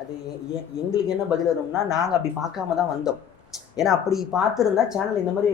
அது எங்களுக்கு என்ன பதில் வரும்னா, நாங்கள் அப்படி பார்க்காம தான் வந்தோம். ஏன்னா அப்படி பார்த்துருந்தா சேனல் இந்த மாதிரி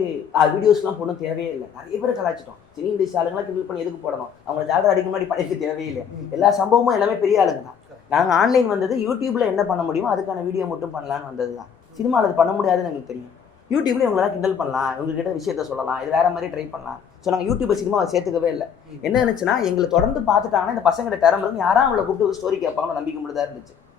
வீடியோஸ்லாம் போடணும் தேவையே இல்லை. நிறைய பேர் கலாச்சிட்டோம். சினி இண்டஸ்ட்ரி ஆளுங்களாம் கிரில் பண்ணி எதுக்கு போடணும், அவங்களை ஜாலர் அடிக்க முன்னாடி பண்ணிக்க தேவையில்லை. எல்லா சம்பவமும் எல்லாமே பெரிய ஆளுங்க தான். நாங்கள் ஆன்லைன் வந்தது யூடியூப்ல என்ன பண்ண முடியுமோ அதுக்கான வீடியோ மட்டும் பண்ணலான்னு வந்தது தான். சினிமாவில் அது பண்ண முடியாதுன்னு எங்களுக்கு தெரியும். யூடியூப்ல இவங்களாம் கிண்டல் பண்ணலாம், இவங்ககிட்ட விஷயத்த சொல்லலாம், இது வேற மாதிரி ட்ரை பண்ணலாம். ஸோ நாங்கள் யூடியூப்பை சினிமாவை சேர்த்துக்கவே இல்லை. என்ன இருந்துச்சுன்னா, எங்களை தொடர்ந்து பார்த்துட்டாங்கன்னா இந்த பசங்கிட்ட திறமை இருந்து யாரும் அவங்களை கூப்பிட்டு ஸ்டோரி கேட்பாங்க நம்பிக்கை மட்டும் தான் இருந்துச்சு.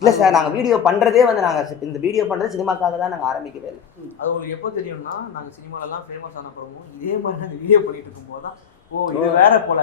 இல்லை சார், நாங்கள் வீடியோ பண்ணுறதே வந்து நாங்கள் இந்த வீடியோ பண்ணுறது சினிமாக்காக தான் நாங்கள் ஆரம்பிக்கவே இல்லை. அது உங்களுக்கு எப்போ தெரியும்னா, நாங்கள் சினிமாலெல்லாம் ஃபேமஸ் ஆன பிறகும் இதே மாதிரி நாங்கள் வீடியோ பண்ணிட்டு இருக்கும்போது தான், ஓ இது வேற போல,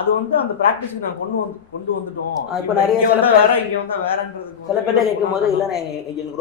அது வந்து அந்த ப்ராக்டிஸ் நாங்கள் கொண்டு வந்துட்டோம். இப்போ நிறைய இங்கே வந்தால் வேறன்றது சில பேர்ட்ட கேட்கும் போது, இல்லை எனக்கு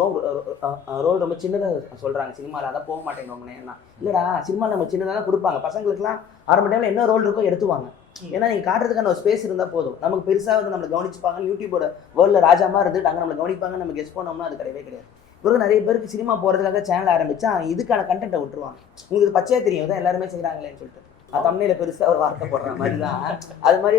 ரோல் ரொம்ப சின்னதாக சொல்கிறாங்க சினிமாவில், அதான் போக மாட்டேங்க ரொம்ப நேரம். இல்லைடா, சினிமாவில் நம்ம சின்னதாக தான் கொடுப்பாங்க. பசங்களுக்குலாம் ஆரம்ப டைமில் என்ன ரோல் இருக்கோ எடுத்துவாங்க. ஏன்னா நீங்கள் காட்டுறதுக்கான ஒரு ஸ்பேஸ் இருந்தால் போதும். நமக்கு பெருசாக வந்து நம்மளை கவனிச்சுப்பாங்க. யூடியூபோட வேர்ல்டில் ராஜாமா இருந்துட்டு அங்கே நம்மளை கவனிப்பாங்க, நம்ம கெஸ்ட் பண்ணோம்னா அது கிடையவே கிடையாது. பிறகு நிறைய பேருக்கு சினிமா போகிறதுக்காக சேனல் ஆரம்பிச்சா இதுக்கான கண்டென்ட்டை விட்டுருவாங்க. உங்களுக்கு பச்சையாக தெரியும் தான் எல்லாருமே செய்கிறாங்களேன்னு சொல்லிட்டு தமிழில் பெருசாக ஒரு வார்த்தை போடுற மாதிரி தான். அது மாதிரி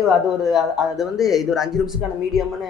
அது வந்து இது ஒரு 5 நிமிஷத்துக்கான மீடியம்னு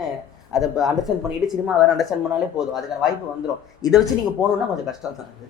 அதை அண்டர்ஸ்டாண்ட் பண்ணிட்டு சினிமா வேறு அண்டர்ஸ்டாண்ட் பண்ணாலே போதும், அதுக்கான வாய்ப்பு வந்துடும். இதை வச்சு நீங்கள் போகணுன்னா கொஞ்சம் கஷ்டம் தான். அது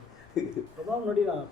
ரொம்ப முன்னாடி நான்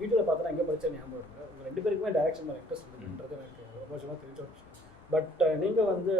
வீட்டில் பார்த்தேன், எங்கே படித்தேன் ஞாபகம் இருக்குது. உங்கள் 2 பேருக்குமே டைரக்ஷன் மேலே இன்ட்ரெஸ்ட் இருக்குன்றது எனக்கு ரொம்ப வருஷமாக தெரிஞ்ச ஒரு விஷயம். பட் நீங்கள் வந்து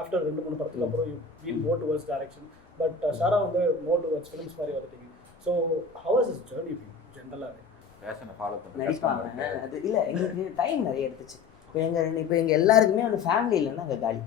ஆஃப்டர் 2-3 படத்துக்கு அப்புறம் been more towards direction, but ஷாரா வந்து மோர் டுவர்ட்ஸ் ஃபிலிம்ஸ் மாதிரி வந்துட்டீங்க. So how is is journey ஜென்ரலாகவே பேஷனை ஃபாலோ பண்ணி நடிப்பாங்க. அது இல்லை, எங்களுக்கு டைம் நிறைய எடுத்துச்சு. இப்போ எங்கள் எல்லாருக்குமே வந்து ஃபேமிலி இல்லைன்னா அங்கே காலி.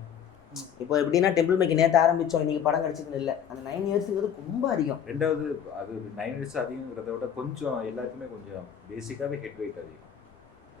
இப்போ எப்படின்னா டெம்பிள் மேக்கி நேற்று ஆரம்பித்தோம், நீங்கள் படம் கிடச்சதுன்னு இல்லை. அந்த 9 இயர்ஸுங்கிறது ரொம்ப அதிகம். ரெண்டாவது அது 9 இயர்ஸ் அதிகங்கிறத விட கொஞ்சம் எல்லாருக்குமே கொஞ்சம் பேசிக்காகவே ஹெட் வெயிட் அதிகம்.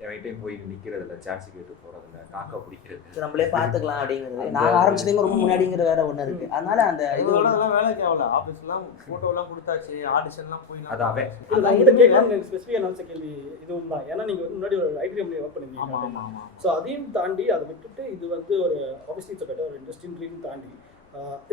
என்கிட்டையும் போய் நிற்கிறதில்ல, சான்ஸ் கேட்டு போகிறதில்ல, காக்கா பிடிக்கிறது, நம்மளே பார்த்துக்கலாம் அப்படிங்கிறது. நான் ஆரம்பிச்சதுங்க ரொம்ப முன்னாடிங்கிற வேற ஒன்று இருக்குது. அதனால அந்த இதெல்லாம் வேலைக்கு ஆகல. ஆஃபீஸ்லாம் ஃபோட்டோலாம் கொடுத்தாச்சு, ஆடிஷன்லாம் போய் அதாவே ஸ்பெசிஃபிக்காக நினச்ச கேள்வி இதுவும் தான். ஏன்னா நீங்கள் முன்னாடி ஒரு ஐடி கம்பெனி ஒர்க் பண்ணிருக்கீங்க. ஸோ அதையும் தாண்டி அதை விட்டுட்டு இது வந்து ஒரு ஆப்வியஸ்லி இட்ஸ் பெட்டர் ஒரு இண்டஸ்ட்ரின்னு தாண்டி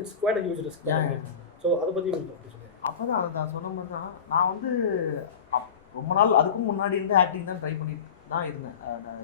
it's quite a huge risk. So அதை பற்றி உங்களுக்கு அப்படி சொல்லுங்கள். அப்பதான் நான் சொன்ன மாதிரி தான் நான் வந்து ரொம்ப நாள் அதுக்கும் முன்னாடி இருந்து ஆக்டிங் தான் ட்ரை பண்ணிட்டு தான் இருந்தேன்.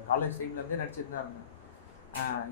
காலேஜ் டைம்லேருந்தே நடிச்சிட்டு தான் இருந்தேன்.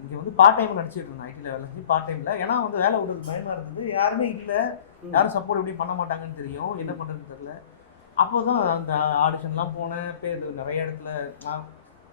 இங்கே வந்து பார்ட் டைம் நடிச்சிட்டு இருந்தேன். ஐடியில் வேலை செஞ்சு பார்ட் டைமில். ஏன்னா வந்து வேலை விடுறது பயமாக இருந்தது. யாருமே இல்லை, யாரும் சப்போர்ட் எப்படி பண்ண மாட்டாங்கன்னு தெரியும், என்ன பண்ணுறதுன்னு தெரியல. அப்போ தான் அந்த ஆடிஷன்லாம் போனேன். பேர் நிறைய இடத்துல நான்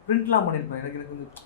பிரிண்ட்லாம் பண்ணியிருப்பேன். எனக்கு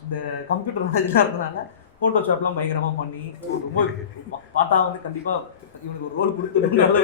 இந்த கம்ப்யூட்டர் நாலேஜ்லாம் இருந்ததுனால ஃபோட்டோஷாப்லாம் பயங்கரமாக பண்ணி ரொம்ப பார்த்தா வந்து கண்டிப்பாக இவனுக்கு ஒரு ரோல் கொடுத்துருந்தாங்க.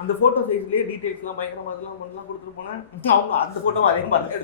அந்த ஃபோட்டோ சைஸ்லேயே டீட்டெயில்ஸ்லாம் பயங்கரமாக அதெல்லாம் பண்ணலாம் கொடுத்துட்டு போனேன். அவங்க அந்த ஃபோட்டோவை அதே மாதிரி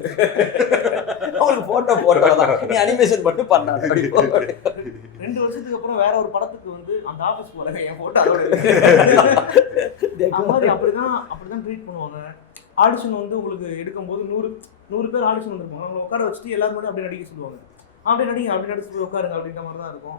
அவங்களுக்கு ஃபோட்டோ போடுறதா நீ அனிமேஷன் மட்டும் பண்ணாங்க. 2 வருஷத்துக்கு அப்புறம் வேற ஒரு படத்துக்கு வந்து அந்த ஆஃபீஸ் போல என் ஃபோட்டோ அதோட அப்படிதான் ட்ரீட் பண்ணுவாங்க. ஆடிஷன் வந்து உங்களுக்கு எடுக்கும்போது 100 பேர் ஆடிஷன் வந்துருப்பாங்க. நம்மளை உட்கார வச்சுட்டு எல்லாரும் மட்டும் அப்படி நடிக்க சொல்லுவாங்க. அப்படி நடிங்க, அப்படி நடிச்சு போய் உட்காருங்க அப்படின்ற மாதிரி தான் இருக்கும்.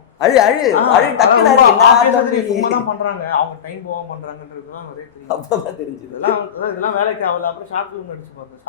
சும்மா தான் பண்றாங்க, அவங்க டைம் போகாம பண்றாங்கன்றதுலாம் நிறைய தெரியும். அப்பதான் தெரிஞ்சு இதெல்லாம் வேலைக்கு ஆகல. அப்புறம் ஷார்ட் ஃபிலிம் நடிச்சு பார்த்தேன்.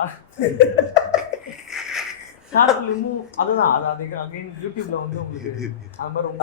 ஷார்ட் ஃபிலிமும் அதுதான், அது அகைன் யூடியூப்ல வந்து உங்களுக்கு அது மாதிரி ரொம்ப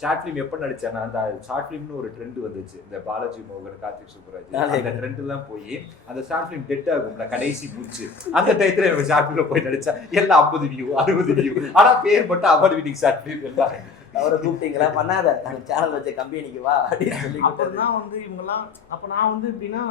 ஷார்ட் ஃபிலிம் எப்போ நடிச்சேன்னா அந்த ஷார்ட் ஃபிலிம்னு ஒரு ட்ரெண்ட் வந்துச்சு. இந்த பாலாஜி மோகன், கார்த்திக் சுப்புராஜ் அந்த ட்ரெண்ட்லாம் போய் அந்த ஷார்ட் ஃபிலிம் டெட் ஆகும்ல கடைசி பூச்சு அந்த டயத்துல ஷார்ட் ஃபிலிம்ல போய் நடிச்சா எல்லாம் 50 வியூ 60 வியூ. ஆனா பேர் மட்டும் அவார்டு வினிங் ஷார்ட் ஃபிலிம் எல்லாம். அவரை கூப்பிட்டீங்களா பண்ணாத நாங்கள் சேனல் வச்ச கம்பெனிக்கு வா அப்படின்னு சொல்லி. அப்புறம் வந்து இவங்கெல்லாம் அப்போ நான் வந்து எப்படின்னா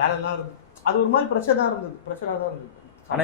வேலைலாம் இருந்தது. அது ஒரு மாதிரி ப்ரெஷராக தான் இருந்தது. ஆனா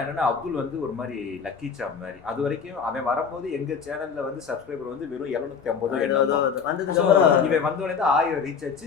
என்னன்னா அப்துல் வந்து ஒரு மாதிரி லக்கி சாம் மாதிரி. அது வரைக்கும் அவன் வரும்போது எங்க சேனல்ல வந்து சப்ஸ்கிரைபர் வந்து வெறும் 750 வந்ததுக்கு இவன் வந்தோடனே தான் 1000 ரீச் ஆச்சு.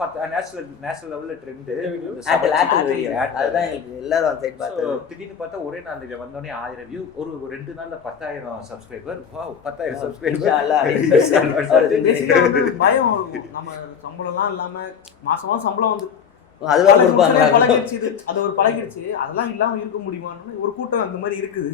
பார்த்தா நேஷனல் லெவல்ல ட்ரெண்ட். திடீர்னு பார்த்தா ஒரே நாள் இவன் வந்தோடனே 1000 வியூ, ஒரு 2 நாள்ல 10,000 சப்ஸ்கிரைபர். 10,000 சப்ஸ்கிரைபர். பயம் இருக்கும். நம்ம சம்பளம்லாம் இல்லாம மாசமா சம்பளம் வந்து அதுதான் பழகிடுச்சு. அது ஒரு பழகிடுச்சு. அதெல்லாம் இல்லாம இருக்க முடியுமான்னு ஒரு கூட்டம் அந்த மாதிரி இருக்குது.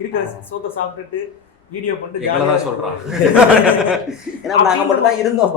இருக்கிற சோத்தை சாப்பிட்டுட்டு வீடியோ பண்ணிட்டு ஜாலியா சொல்றாங்க. ஏன்னா நாங்க மட்டும் தான் இருந்தோம்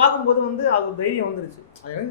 பார்க்கும்போது வந்து அது தைரியம் வந்துருச்சு.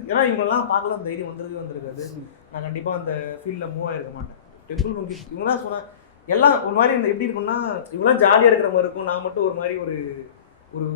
ஏன்னா இவங்கெல்லாம் பார்க்கலாம் தைரியம் வந்திருக்காது. நான் கண்டிப்பா அந்த ஃபீல்ட்ல மூவ் ஆயிருக்க மாட்டேன். டெம்பிள் நோக்கி இவங்க தான் சொன்னேன். எல்லாம் ஒரு மாதிரி இந்த எப்படி இருக்கும்னா இவங்கெல்லாம் ஜாலியா இருக்கிற மாதிரி இருக்கும். நான் மட்டும் ஒரு மாதிரி ஒரு ஒரு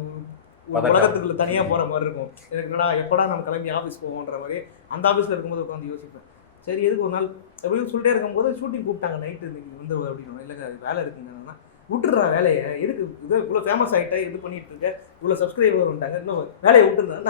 உலகத்துக்குள்ள தனியா போற மாதிரி இருக்கும். எனக்கு என்னடா எப்படா நம்ம கிளம்பி ஆஃபீஸ் போவோன்ற மாதிரி அந்த ஆஃபீஸ்ல இருக்கும்போது உட்காந்து யோசிப்பேன். சரி எதுக்கு ஒரு நாள் அப்படின்னு சொல்லிட்டே இருக்கும்போது ஷூட்டிங் கூப்பிட்டாங்க நைட்டு இன்னைக்கு வந்து அப்படின்னு. இல்லைங்க அது வேலை இருக்குங்கன்னா விட்டுடுறா வேலையை, எதுக்கு இது இவ்வளோ ஃபேமஸ் ஆகிட்டேன், இது பண்ணிட்டு இருக்க, இவ்வளோ சப்ஸ்கிரைபர் வந்துட்டாங்க, இன்னும் வேலையை விட்டுருந்தேன்.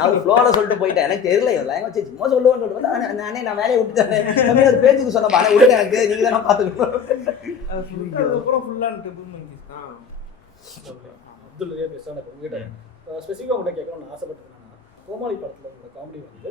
நான் ஃப்ளோவில் சொல்லிட்டு போயிட்டேன். எனக்கு தெரியல லாங்குவேஜ் சும்மா சொல்லுவேன்னு சொல்லுவேன். நானே நான் வேலையை விட்டுட்டேன். ஒரு பேச்சுக்கு சொன்னப்பா ஆனால் விட்டு எனக்கு நீங்கள் தானே பார்த்துக்கணும். அதுக்கப்புறம் ஃபுல்லாக டெம்பிள் மங்கிஸ் தான். அப்துல் நிறைய பேசுவாங்க. உங்ககிட்ட ஸ்பெசிஃபிக்காக உங்கள்கிட்ட கேட்கணும்னு ஆசைப்பட்டது என்னன்னா, கோமாளி படத்தில் உங்களோட காமெடி வந்து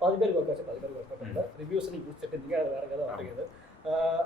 பாதி பேர் ஒர்க் ஆச்சு, பாதி பேர் ஒர்க் பண்ணல. ரிவ்யூஸ் நீங்கள் கொடுத்துட்டு இருந்தீங்க, அது வேறு கதை ஆடுகிறது.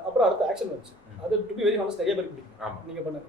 அப்புறம் அடுத்த ஆக்ஷன் வந்துச்சு. அது டு பி வெரி ஹானஸ்ட் நிறைய பேருக்கு பிடிக்கும் நீங்கள் பண்ணது.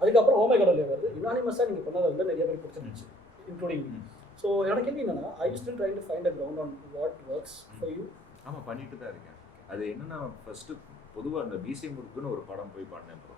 அதுக்கப்புறம் ஓமை கடவுளே வருது. யுனானிமஸாக நீங்கள் பண்ணதை வந்து நிறைய பேருக்கு பிடிச்சிருந்துச்சு, இன்க்ளூடிங் மீ. ஸோ எனக்கு கேள்வி என்னன்னா, I still trying to find a ground on what works for you. ஆமாம், பண்ணிட்டு தான் இருக்கேன். அது என்னன்னா, ஃபர்ஸ்ட்டு பொதுவாக அந்த பிசி முருக்குன்னு ஒரு படம் போய் பண்ணேன். ப்ரோ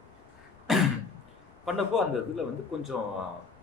பண்ணப்போ அந்த இதில் வந்து கொஞ்சம்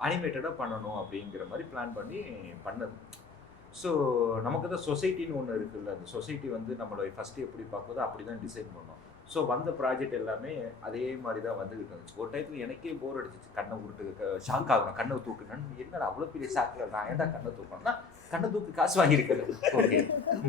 அனிமேட்டடாக பண்ணணும் அப்படிங்கிற மாதிரி பிளான் பண்ணி பண்ணது. ஸோ நமக்கு தான் சொசைட்டின்னு ஒன்று இருக்குல்ல, அந்த சொசைட்டி வந்து நம்மளோட ஃபஸ்ட்டு எப்படி பார்க்குதோ அப்படி தான் டிசைன் பண்ணோம். ஸோ வந்த ப்ராஜெக்ட் எல்லாமே அதே மாதிரி தான் வந்துக்கிட்டு இருந்துச்சு. ஒரு டைத்தில் எனக்கே போர் அடிச்சிச்சு. கண்ணை உருட்டு ஷாக் ஆகணும், கண்ணை தூக்குன்னு. என்னடா அவ்வளோ பெரிய ஷாக்கில் நான் ஏன்டா கண்ணை தூக்கணும்னா, கண்ணை தூக்கு காசு வாங்கியிருக்கேன். ஓகே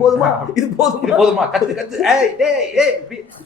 போதுமா, இது போதுமா, கற்று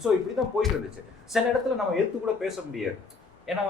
ஸோ இப்படி தான் போயிட்டு இருந்துச்சு. சில இடத்துல நம்ம எடுத்து கூட பேச முடியாது. ஏன்னா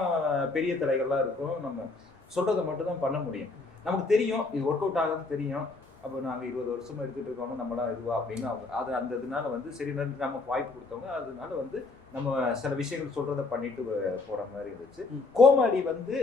பெரிய தடைகள்லாம் இருக்கும். நம்ம சொல்கிறத மட்டும் தான் பண்ண முடியும். நமக்கு தெரியும் இது ஒர்க் அவுட் ஆகுதுன்னு தெரியும். அப்போ நாங்கள் 20 வருஷமாக எடுத்துகிட்டு இருக்கோம், நம்மளாம் இதுவா அப்படின்னு அது அந்த இதனால வந்து சரி நமக்கு வாய்ப்பு கொடுத்தவங்க. அதனால வந்து நம்ம சில விஷயங்கள் சொல்கிறத பண்ணிட்டு போகிற மாதிரி இருந்துச்சு. கோமாளி வந்து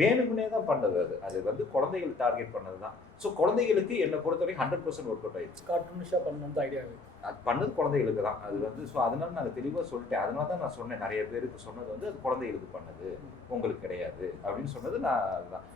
வேணும்னே தான் பண்ணது. அது வந்து குழந்தைகள் டார்கெட் பண்ணது தான். ஸோ குழந்தைகளுக்கு என்னை பொறுத்த வரைக்கும் 100% ஒர்க் அவுட் ஆயிடுச்சு. கார்ட்டூனிஷாக பண்ணணும்னு ஐடியா அது பண்ணது குழந்தைகளுக்கு தான். அது வந்து ஸோ அதனால நான் தெளிவாக சொல்லிட்டேன். அதனால தான் நான் சொன்னேன், நிறைய பேருக்கு சொன்னது வந்து அது குழந்தைகளுக்கு பண்ணது, உங்களுக்கு கிடையாது அப்படின்னு சொன்னது நான் அதுதான்.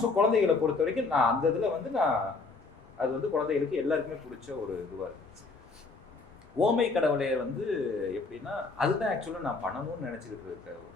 ஸோ குழந்தைகளை பொறுத்த வரைக்கும் நான் அந்த இதில் வந்து அது வந்து குழந்தைகளுக்கு எல்லாருக்குமே பிடிச்ச ஒரு இதுவாக இருந்துச்சு. ஓமை கடவுளே வந்து எப்படின்னா அதுதான் ஆக்சுவலாக நான் பண்ணணும்னு நினச்சிக்கிட்டு இருக்க ஒரு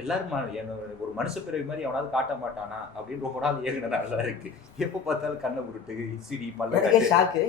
எல்லாரும் என்னோட ஒரு மனுஷ பிறவி மாதிரி அவனாவது காட்ட மாட்டானா அப்படின்னு ரொம்ப நாள் ஏகுன நல்லா இருக்கு. எப்போ பார்த்தாலும் கண்ணை உருட்டு சிடி பல்ல ஷாக்கு.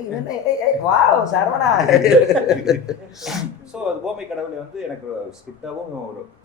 ஸோ அது ஓமை கடவுளை வந்து எனக்கு ஸ்கிரிப்டாகவும்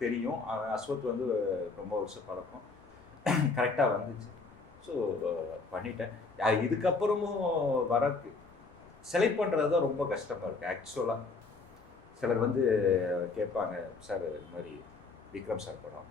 தெரியும். அஸ்வத் வந்து ரொம்ப வருஷம் பழக்கம். கரெக்டாக வந்துச்சு. ஸோ பண்ணிட்டேன். இதுக்கப்புறமும் வர செலக்ட் பண்ணுறது தான் ரொம்ப கஷ்டமாக இருக்குது ஆக்சுவலாக. சிலர் வந்து கேட்பாங்க, சார் இது மாதிரி விக்ரம் சார் படம்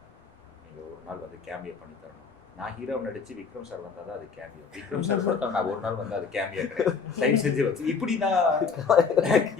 நீங்கள் ஒரு நாள் வந்து கேமியோ பண்ணி தரணும். நான் ஹீரோ நடிச்சு விக்ரம் சார் வந்தால் தான் அது கேமியோ. விக்ரம் சார் படத்தை நான் ஒரு நாள் வந்து அது கேமியோ கிடையாது. தயவு செஞ்சு வச்சு இப்படி நான்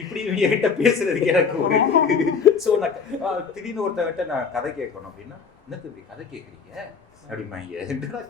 இப்படி என்கிட்ட பேசுறதுக்கு எனக்கு ஒரு ஸோ நான் திடீர்னு ஒருத்தவங்கிட்ட நான் கதை கேட்கணும் அப்படின்னா, என்னது இப்படி கதை கேட்குறீங்க அப்படிமா,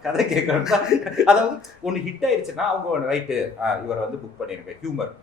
கதை கேட்கணும் தான். அதாவது ஒன்று ஹிட் ஆயிடுச்சுன்னா அவங்க ரைட்டு இவரை வந்து புக் பண்ணிருங்க. ஹியூமர்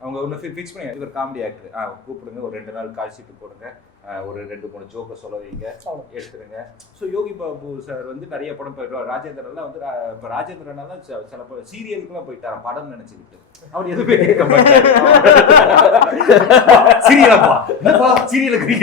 அவங்க ஒன்று ஃபிக்ஸ் பண்ணி, இவர் காமெடி ஆக்டர் கூப்பிடுங்க, ஒரு 2 நாள் கால் ஷீட்டு போடுங்க, ஒரு 2-3 ஜோக்கை சொல்ல வைங்க, எடுத்துருங்க. ஸோ யோகி பாபு சார் வந்து நிறைய படம் போயிடுவார். ராஜேந்திரன்லாம் வந்து இப்போ ராஜேந்திரனால சில சீரியலுக்குலாம் போயிட்டாராம் படம் நினைச்சுக்கிட்டு. அவர் எதுவுமே கேட்க மாட்டார். சீரியலாப்பா சீரியலுக்கு.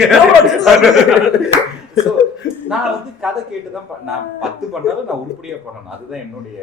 ஸோ நான் வந்து கதை கேட்டு தான் நான் 10 பண்ணாலும் நான் உருப்படியாக பண்ணணும். அதுதான் என்னுடைய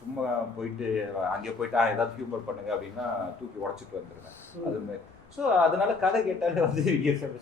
சும்மா போயிட்டு அங்கே போயிட்டு ஏதாவது ஹியூமர் பண்ணுங்க அப்படின்னா தூக்கி உடச்சிட்டு வந்துடுவேன் அதுமாதிரி. ஸோ அதனால கதை கேட்டாலே வந்து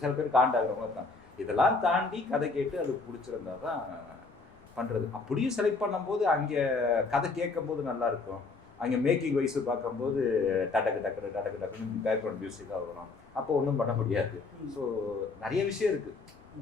சில பேர் காண்டாகிறவங்க தான். இதெல்லாம் தாண்டி கதை கேட்டு அது பிடிச்சிருந்தா தான் பண்ணுறது. அப்படியும் செலக்ட் பண்ணும்போது அங்கே கதை கேட்கும் போது நல்லா இருக்கும். அங்கே மேக்கிங் வைஸ் பார்க்கும்போது டக்கு டக்குன்னு பேக்ரவுண்ட் மியூசிக்காக வரும். அப்போ ஒன்றும் பண்ண முடியாது. ஸோ நிறைய விஷயம் இருக்குது.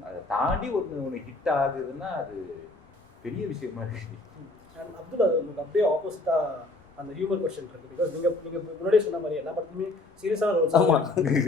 அதை தாண்டி ஒன்று ஹிட் ஆகுதுன்னா அது பெரிய விஷயமா இருக்கு. அப்துல், அது உங்களுக்கு அப்படியே ஆப்போசிட்டாக அந்த ஹியூமர் கொஸ்டின் இருக்கு. பிகாஸ் நீங்கள் முன்னாடியே சொன்ன மாதிரி எல்லா படத்துலையுமே சீரியஸான ரோல்ஸ்.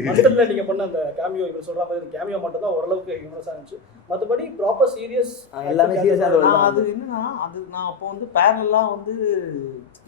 மண்டலில் நீங்கள் பண்ண அந்த கேமியோ இவர் சொல்கிற மாதிரி கேமியோ மட்டும் தான் ஓரளவுக்கு ஹியூமரஸாக இருந்துச்சு. மற்றபடி ப்ராப்பர் சீரியஸ் எல்லாமே சீரியஸாக. அது என்னன்னா, அது நான் அப்போ வந்து பேரலாக வந்து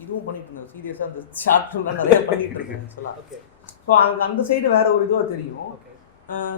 இதுவும் பண்ணிட்டு இருந்தேன். சீரியஸாக அந்த ஷார்ட் ஃபிலிம்லாம் நிறைய பண்ணிட்டு இருக்கேன் சொல்லலாம். ஓகே. ஸோ அந்த சைடு வேற ஒரு இதுவாக தெரியும். ஓகே.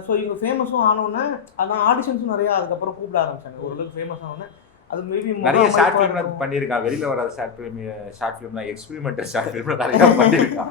ஸோ இவங்க ஃபேமஸும் ஆனோடனே அதான் ஆடிஷன்ஸும் நிறையா அதுக்கப்புறம் கூப்பிட ஆரம்பிச்சாங்க. ஓரளவுக்கு ஃபேமஸ் ஆனோடனே அது மேபி நிறைய ஷார்ட் ஃபிலிம் பண்ணியிருக்கான். வெளியில வராத ஷார்ட் ஃபிலிம்லாம் எக்ஸ்பெரிமெண்டல் ஷார்ட் ஃபிலிம் நிறைய பண்ணியிருக்கான்.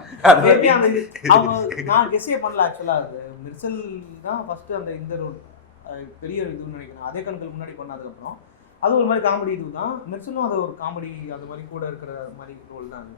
நான் கெஸ்ஸே பண்ணல ஆக்சுவலாக. அது மிர்சல் தான் ஃபர்ஸ்ட் அந்த இந்த ரோல் பெரிய இதுன்னு நினைக்கிறேன். அதே கண்களுக்கு முன்னாடி பண்ணதுக்கப்புறம் அது ஒரு மாதிரி காமெடி இது தான். மிர்சலும் அது ஒரு காமெடி அது மாதிரி கூட இருக்கிற மாதிரி ரோல் தான்.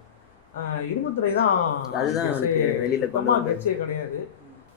அது இரும்புத்துறை தான் வெளியில கெஸ்ஸே கிடையாது.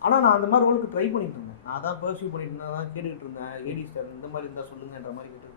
ஆனால் நான் அந்த மாதிரி ரோலுக்கு ட்ரை பண்ணிட்டு இருந்தேன். நான் தான் பர்சியூ பண்ணிட்டு இருந்தேன், தான் கேட்டுக்கிட்டு இருந்தேன். ஏடி ஸ்டார் இந்த மாதிரி இருந்தால் சொல்லுங்கன்ற மாதிரி கேட்டுட்டு இருந்தேன்.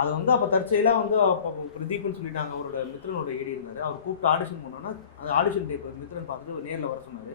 அது வந்து அப்போ தற்செயலாக வந்து அப்போ பிரதீப்னு சொல்லிட்டு அங்கே அவரோட மித்ரனோட ஏடி இருந்தார். அவர் கூப்பிட்டு ஆடிஷன் பண்ணோன்னா அந்த ஆடிஷன் டேப் மித்ரன் பார்த்துட்டு நேரில் வர சொன்னார்.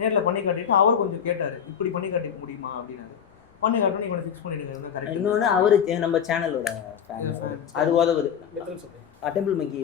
நேரில் பண்ணி காட்டிட்டு அவர் கொஞ்சம் கேட்டார், இப்படி பண்ணி காட்டிக்க முடியுமா அப்படின்னாரு. பண்ணி காட்டணும், நீங்கள் ஃபிக்ஸ் பண்ணிடுங்க கரெக்ட். இன்னொன்று அவரு நம்ம சேனலோட அது உதவுது. டெம்பிள் மக்கி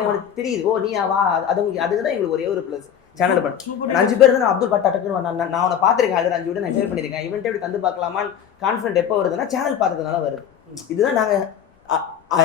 எனக்கு தெரியுது. ஓ நீ வா, அது அதுக்கு தான் எங்களுக்கு ஒரே ஒரு ப்ளஸ். சேனல் பண்ண 5 பேர் தான். அப்துல் பட் டக்குன்னு நான் அவனை பார்த்துருக்கேன். அது 5 விட நான் ஷேர் பண்ணியிருக்கேன். இவன்ட்டு எப்படி தந்து பார்க்கலாமான்னு கான்ஃபிடென்ட் எப்போ வருதுன்னா சேனல் பார்த்ததுனால வருது. இதுதான் நாங்கள்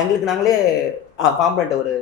எங்களுக்கு நாங்களே ஃபார்ம் பண்ணிட்ட ஒரு.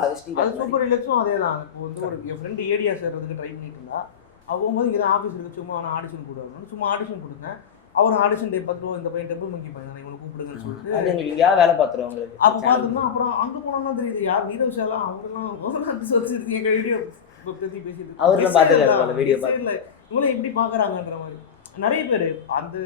அது சூப்பர் ரிலாக்ஸும் அதே தான். இப்போ வந்து ஒரு என் ஃப்ரெண்டு ஏடியா சேர்றதுக்கு ட்ரை பண்ணிட்டு இருந்தா. போகும்போது இங்கே தான் ஆஃபீஸ் இருக்கு, சும்மா அவனை ஆடிஷன் போடுவாங்க. சும்மா ஆடிஷன் கொடுத்தேன். அவர் ஆடிஷன் டே பார்த்துட்டு இந்த பையன் டெம்பிள் மங்கி பையன் இவனை கூப்பிடுங்கன்னு சொல்லிட்டு எங்களுக்கு எங்கேயாவது வேலை பார்த்துருவோம் உங்களுக்கு. அப்போ பார்த்தோம்னா அப்புறம் அங்கே போனோம்னா தெரியுது யார் நீரவ்ஷாலாம் அவங்கெல்லாம் சொல்லிருக்கீங்க வீடியோ பற்றி பேசிட்டு அவரெல்லாம் பார்த்துருக்காரு வீடியோ பார்த்து. இல்லை இவங்களும் எப்படி பார்க்குறாங்கன்ற மாதிரி நிறைய பேர் அந்த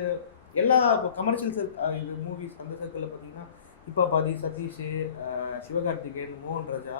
எல்லா இப்போ கமர்ஷியல் மூவிஸ் அந்த சர்க்கிளில் பார்த்தீங்கன்னா இப்போ பாதி சதீஷ், சிவகார்த்திகேயன், மோகன் ராஜா,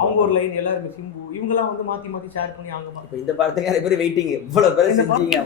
அவங்க ஒரு லைன் எல்லாருமே சிம்பு இவங்கெல்லாம் வந்து மாற்றி மாற்றி ஷேர் பண்ணி அவங்க இப்போ இந்த படத்துக்கு நிறைய பேர் வெயிட்டிங். இவ்வளோ பேர் செஞ்சீங்க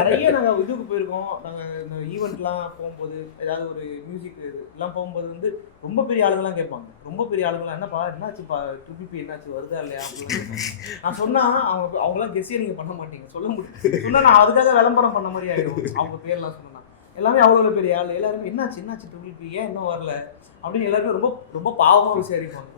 நிறைய நாங்கள் இதுக்கு போயிருக்கோம். நாங்கள் இந்த ஈவெண்ட்லாம் போகும்போது ஏதாவது ஒரு மியூசிக் இதெல்லாம் போகும்போது வந்து ரொம்ப பெரிய ஆளுங்கள்லாம் கேட்பாங்க. ரொம்ப பெரிய ஆளுங்களாம் என்னப்பா என்னாச்சுப்பா ட்ரிபிபி என்னாச்சு வருதா இல்லையா அப்படின்னு நான் சொன்னால் அவங்களாம் கெஸ்ஸே நீங்கள் பண்ண மாட்டீங்க, சொல்ல முடியும். சொன்னால் நான் அதுக்காக விளம்பரம் பண்ண மாதிரி ஆகிடும். அவங்க பேர்லாம் சொன்னா எல்லாமே அவ்வளோ பெரிய ஆள். எல்லாருமே என்னாச்சு ட்ரிபிபி ஏன் இன்னும் வரல அப்படின்னு எல்லாருமே ரொம்ப ரொம்ப பாவமாக விசாரிப்பாங்க.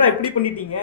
நான் இப்படி பண்ணிட்டீங்க.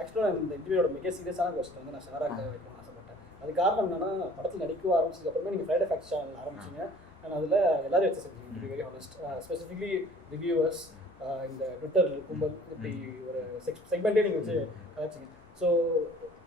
ஆக்சுவலாக இந்த இன்டர்வியூட மிக சீரியஸான கொஸ்டின் வந்து நான் ஷேராக வைக்கணும்னு ஆசைப்பட்டேன். அது காரணம் என்னன்னா, படத்தில் நடிக்க ஆரம்பிச்சதுக்கு அப்புறமே நீங்கள் ஃப்ரைடே ஃபேக்ட்ஸ் சேனல் ஆரம்பிச்சிங்க. அண்ட் அதில் எல்லாரும் வச்சு செஞ்சீங்க. To be very honest, specifically reviewers, இந்த ட்விட்டர் கும்பல் இப்படி ஒரு செக்மெண்ட்டே நீங்கள் வச்சு கலாச்சிங்க. ஸோ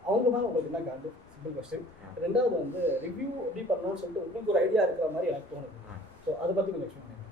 அவங்க தான் உங்களுக்கு என்ன காண்டு? Simple question. ரெண்டாவது வந்து ரிவ்யூ எப்படி பண்ணணும்னு சொல்லிட்டு உங்களுக்கு ஒரு ஐடியா இருக்கிற மாதிரி எனக்கு தோணுது. ஸோ அதை பற்றி கொஞ்சம் எக்ஸ்பிளைன் பண்ணுங்க.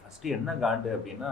ஃபஸ்ட்டு என்ன காண்டு அப்படின்னா,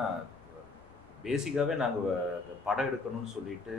பேசிக்காகவே நாங்கள் படம் எடுக்கணும்னு சொல்லிட்டு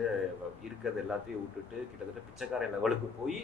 இருக்கிறது எல்லாத்தையும் விட்டுட்டு கிட்டத்தட்ட பிச்சைக்கார லெவலுக்கு போய்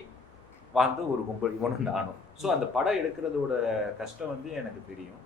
வந்து ஒரு கும்பல் இவனும் நானும். ஸோ அந்த படம் எடுக்கிறதோட கஷ்டம் வந்து எனக்கு தெரியும்.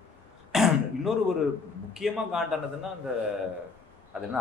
இன்னொரு ஒரு முக்கியமாக காண்டானதுன்னா அந்த அது என்ன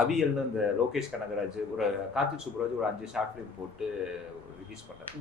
அவியல்னு இந்த லோகேஷ் கனகராஜ் ஒரு கார்த்திக் சுப்ராஜ் ஒரு 5 ஷார்ட் ஃபிலிம் போட்டு ரிலீஸ் பண்ணார்.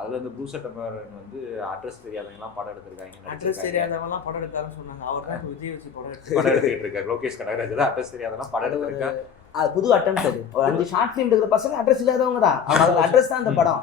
அதில் இந்த ப்ளூ சட்டமாரன் வந்து அட்ரஸ் தெரியாதவங்கலாம் படம் எடுத்திருக்காங்க. அட்ரஸ் தெரியாதவங்கலாம் படம் எடுத்தாருன்னு சொன்னாங்க. அவர் தான் விஜய் வச்சு படம் எடுத்துக்கிட்டு இருக்காரு. லோகேஷ் கனகராஜ் தான் அட்ரஸ் தெரியாதவங்கலாம் படம் எடுத்திருக்காங்க. அது புது அட்டம் அது. ஒரு 5 ஷார்ட் ஃபிலிம் எடுக்கிற பசங்க அட்ரஸ் இல்லாதவங்க தான். அவங்க அட்ரஸ் தான் அந்த படம்.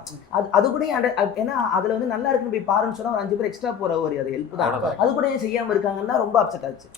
அது கூட ஏன்னா அதுல வந்து நல்லா இருக்குன்னு போய் பாருன்னு சொன்னா ஒரு 5 பேர் எக்ஸ்ட்ரா போற ஒரு அது ஹெல்ப் தான். அது கூட ஏன் செய்யாம இருக்காங்கன்னா ரொம்ப அப்செட் ஆச்சு.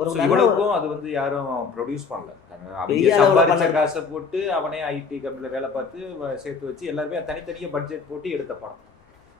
ஒரு இவ்வளவுக்கும் அது வந்து யாரும் ப்ரொடியூஸ் பண்ணல. அவங்க சம்பாதிச்ச காசை போட்டு அவனே ஐடி கம்பெனியில் வேலை பார்த்து சேர்த்து வச்சு எல்லாருமே தனித்தனியாக பட்ஜெட் போட்டு எடுத்த படம்.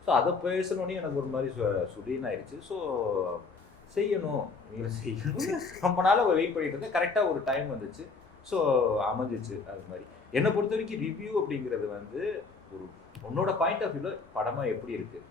ஸோ அதை பேசணுன்னே எனக்கு ஒரு மாதிரி சுடீன் ஆயிடுச்சு. ஸோ செய்யணும் ரொம்ப நாள் வெயிட் பண்ணிட்டு இருந்தேன். கரெக்டாக ஒரு டைம் வந்துச்சு. ஸோ அமைஞ்சிச்சு. அது மாதிரி என்னை பொறுத்த வரைக்கும் ரிவ்யூ அப்படிங்கிறது வந்து ஒரு உன்னோட பாயிண்ட் ஆஃப் வியூவில் படமாக எப்படி இருக்குது,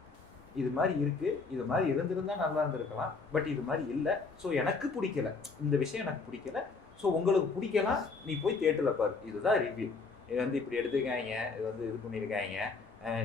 இது மாதிரி இருக்குது, இது மாதிரி இருந்திருந்தால் நல்லா இருந்திருக்கலாம், பட் இது மாதிரி இல்லை, ஸோ எனக்கு பிடிக்கல, இந்த விஷயம் எனக்கு பிடிக்கல, ஸோ உங்களுக்கு பிடிக்கலாம், நீ போய் தியேட்டரில் பாரு, இதுதான் ரிவ்யூ. இது வந்து இப்படி எடுத்துக்காங்க, இது வந்து இது பண்ணியிருக்காங்க,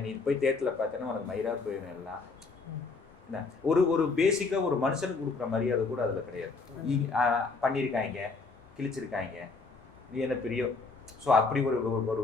நீ போய் தியேட்டரில் பார்த்தேன்னா உனக்கு மயிரா போயிடும் எல்லாம். என்ன ஒரு பேசிக்காக ஒரு மனுஷனுக்கு கொடுக்குற மரியாதை கூட அதில் கிடையாது. பண்ணியிருக்காங்க, கிழிச்சிருக்காங்க, நீ என்ன பெரிய. ஸோ அப்படி ஒரு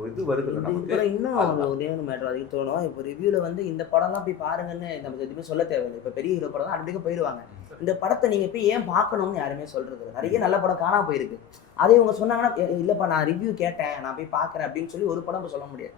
இது வருது நமக்கு. இன்னும் உதய மேட்டர் அதிகம் தோணும். இப்போ ரிவ்யூவில் வந்து இந்த படம்லாம் போய் பாருங்கன்னு நம்ம எதுவுமே சொல்ல தேவையில்லை. இப்போ பெரிய ஹீரோ படம் தான் அப்படியே போயிடுவாங்க. இந்த படத்தை நீங்கள் போய் ஏன் பார்க்கணும்னு யாருமே சொல்கிறது இல்லை. நிறைய நல்ல படம் காணாம போயிருக்கு. அதே இவங்க சொன்னாங்கன்னா இல்லைப்பா நான் ரிவ்யூ கேட்டேன், நான் போய் பார்க்குறேன் அப்படின்னு சொல்லி ஒரு படம் சொல்ல முடியாது.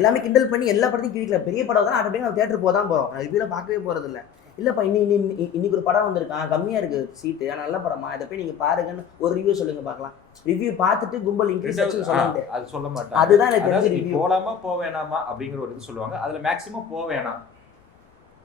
எல்லாமே கிண்டல் பண்ணி எல்லா படத்தையும் கிழிக்கல. பெரிய படம் தான் அப்படியே நம்ம தேட்டர் போதான் போகிறோம். நான் ரிவ்யூவில் பார்க்கவே போகிறது இல்லை. இல்லைப்பா இன்னைக்கு ஒரு படம் வந்திருக்கான், கம்மியாக இருக்குது சீட்டு, ஆனால் நல்ல படமா, இதை போய் நீங்கள் பாருங்கன்னு ஒரு ரிவ்யூ சொல்லுங்க பார்க்கலாம். ரிவ்யூ பார்த்துட்டு கும்பல் இன்க்ரீஸ் சொல்ல முடியாது. அது சொல்ல மாட்டாங்க. அதுதான் எனக்கு தெரிஞ்சு ரிவ்யூ. போலாமா போவேணாமா அப்படிங்கிற ஒரு இது சொல்லுவாங்க. அதுல மேக்ஸிமம் போவேணாம்,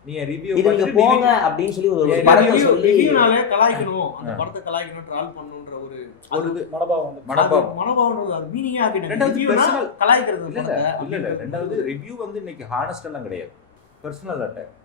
நீ ரிவ்யூ இது நீங்க போங்க அப்படின்னு சொல்லி ஒரு படத்தை சொல்லி ரிவ்யூனாலே கலாய்க்கணும், அந்த படத்தை கலாய்க்கணும், ட்ரால் பண்ணணும்ன்ற ஒரு இது மனோபாவம் அது மீனிங்கே ஆக்கிட்டாங்க. ரெண்டாவது பர்சனல் கலாய்க்கிறது இல்ல. ரெண்டாவது ரிவ்யூ வந்து இன்னைக்கு ஹானஸ்ட் எல்லாம் கிடையாது, பர்சனல் அட்டாக்.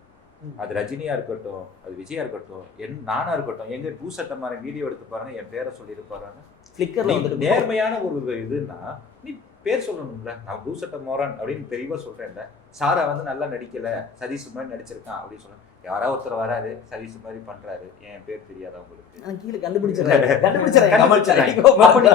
அது ரஜினியா இருக்கட்டும், அது விஜயா இருக்கட்டும், நானா இருக்கட்டும், எங்க பூ சட்டை மாதிரி வீடியோ எடுத்து பாருங்க, என் பேரை சொல்லியிருப்பாருன்னு ஃபிளிக்கர்ல வந்து நேர்மையான ஒரு இதுன்னா நீ பேர் சொல்லணும்ல. நான் பூ சட்டை மோரன் அப்படின்னு தெளிவா சொல்றேன்ல. சாரா வந்து நல்லா நடிக்கல, சதீஷ் மாதிரி நடிச்சிருக்கான் அப்படின்னு சொல்றேன். யாராவது ஒருத்தர் வராரு, சதீஷ் மாதிரி பண்றாரு, என் பேர் தெரியாத உங்களுக்கு கீழே கண்டுபிடிச்சிடறேன்.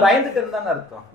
பயந்துட்டு இருந்தான்னு அர்த்தம்.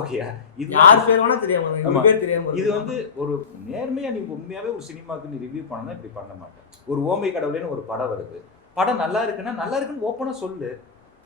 ஓகேயா? இது யார் பேர் வேணா தெரியாம பேர் தெரியாம. இது வந்து ஒரு நேர்மையா நீ உண்மையாவே ஒரு சினிமாவுக்கு நீ ரிவ்யூ பண்ணனா இப்படி பண்ண மாட்டேன். ஒரு ஓமை கடவுளேன்னு ஒரு படம் வருது, படம் நல்லா இருக்குன்னா நல்லா இருக்குன்னு ஓப்பனா சொல்லு.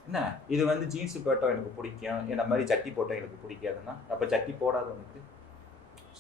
என்ன இது வந்து ஜீன்ஸ் போட்டோம் எனக்கு பிடிக்கும், என்ன மாதிரி சட்டி போட்டோம் எனக்கு பிடிக்காதுன்னா அப்ப சட்டி போடாது உனக்கு.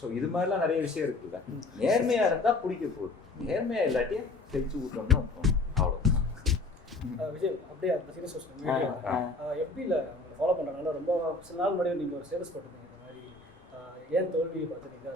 ஸோ இது மாதிரிலாம் நிறைய விஷயம் இருக்குல்ல. நேர்மையா இருந்தா பிடிக்க போகுது, நேர்மையா இல்லாட்டி செஞ்சு விட்டோம்னு அவ்வளோதான். விஜய் அப்படியே அந்த சீரியஸ் எப்படில ஃபாலோ பண்ணுறதுனால ரொம்ப சில நாள் முன்னாடி நீங்கள் ஒரு ஸ்டேட்டஸ் போட்டிருந்தீங்க இந்த மாதிரி ஏன் தோல்வியை பார்த்துட்டீங்க,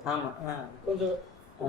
கொஞ்சம்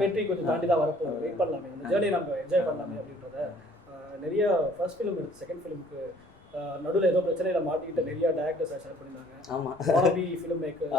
வெற்றி கொஞ்சம் தாண்டி தான் வரப்போ வெயிட் பண்ணலாமே, இந்த ஜேர்னி நம்ம என்ஜாய் பண்ணலாமே அப்படின்றத நிறைய ஃபர்ஸ்ட் ஃபிலிம் எடுத்து செகண்ட் ஃபிலிமுக்கு நடுவில் ஏதோ பிரச்சனையில் மாட்டிக்கிட்ட நிறைய டேரக்டர்ஸ் ஷேர் பண்ணியிருந்தாங்க, ஃபிலிம் மேக்கர்ஸ்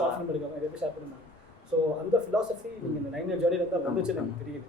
ஷார்ட் ஃபிலிம் எடுக்காங்க, எதை ஷேர் பண்ணியிருந்தாங்க. ஸோ அந்த ஃபிலாசபி நீங்கள் இந்த 9 இயர் ஜேர்னியில் தான் வந்துச்சு எனக்கு தெரியுது.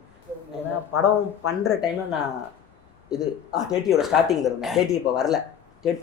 ஏன்னா படம் பண்ணுற டைமில் நான் இது டேட்டியோட ஸ்டார்டிங்கில் இருந்தேன். டேட்டி இப்போ வரல,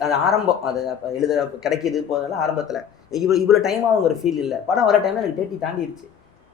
அது ஆரம்பம், அது அப்போ எழுத கிடைக்கிது போதெல்லாம் ஆரம்பத்தில் இவ்வளோ டைம் அவங்க ஒரு ஃபீல் இல்லை. படம் வர டைமில் எனக்கு டேட்டி தாண்டிடுச்சு.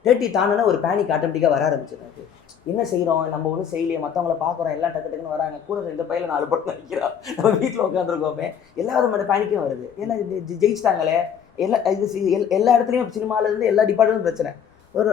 டேட்டி தாண்டினா ஒரு பேனிக் ஆட்டோமேட்டிக்காக வர ஆரம்பிச்சிடும். எனக்கு என்ன செய்கிறோம், நம்ம ஒன்றும் செய்யலையே, மற்றவங்கள பார்க்குறோம், எல்லாம் டக்கு டக்குன்னு வராங்க, கூட இந்த பையில 4 படம் நினைக்கிறோம், நம்ம வீட்டில் உட்காந்துருக்கோமே, எல்லாரும் மட்டும் பேனிக்கும் வருது. ஏன்னா ஜெயிச்சிட்டாங்களே, எல்லா இடத்துலையும் சினிமாவிலேருந்து எல்லா டிபார்ட்மெண்ட்டும் பிரச்சனை.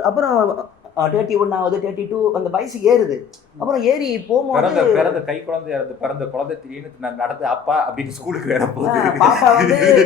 அப்புறம் 31 ஆகுது, 32 அந்த வயசு ஏறுது. அப்புறம் ஏறி போகும்போது பிறந்த கை குழந்தை பிறந்த குழந்தை திடீர்னு நடந்து அப்பா அப்படின்னு ஸ்கூலுக்கு வேற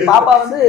பாப்பா வந்து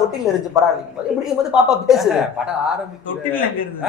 தொட்டில இருந்து படம் ஆரம்பிக்கும் இப்படி போது பாப்பா பேசுது. படம் ஆரம்பிக்கும் தொட்டில எங்க இருந்து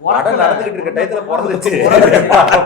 படம் நடந்துகிட்டு இருக்க டயத்துல பிறந்துச்சு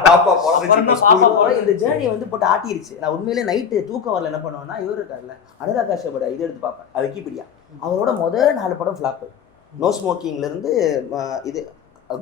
பாப்பா பிறந்துச்சு. இந்த ஜேர்னி வந்து போட்டு ஆட்டிருச்சு. நான் உண்மையிலே நைட்டு தூக்கம் வரல, என்ன பண்ணுவேன்னா இவரு இருக்காருல்ல அனுராக் காஷ்யப்போட இது எடுத்து பார்ப்பேன், அது விக்கிபீடியா. அவரோட முதல் 4 படம் ஃபிளாப்பு. நோ ஸ்மோக்கிங்லேருந்து இது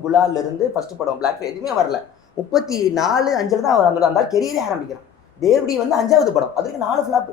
குலால்லேருந்து ஃபஸ்ட்டு படம் பிளாக் எதுவுமே வரல. 34-5 தான் அவர் அந்த கெரியரே ஆரம்பிக்கிறான். தேவடி வந்து 5வது படம், அதுக்கு 4 ஃபிளாப்பு.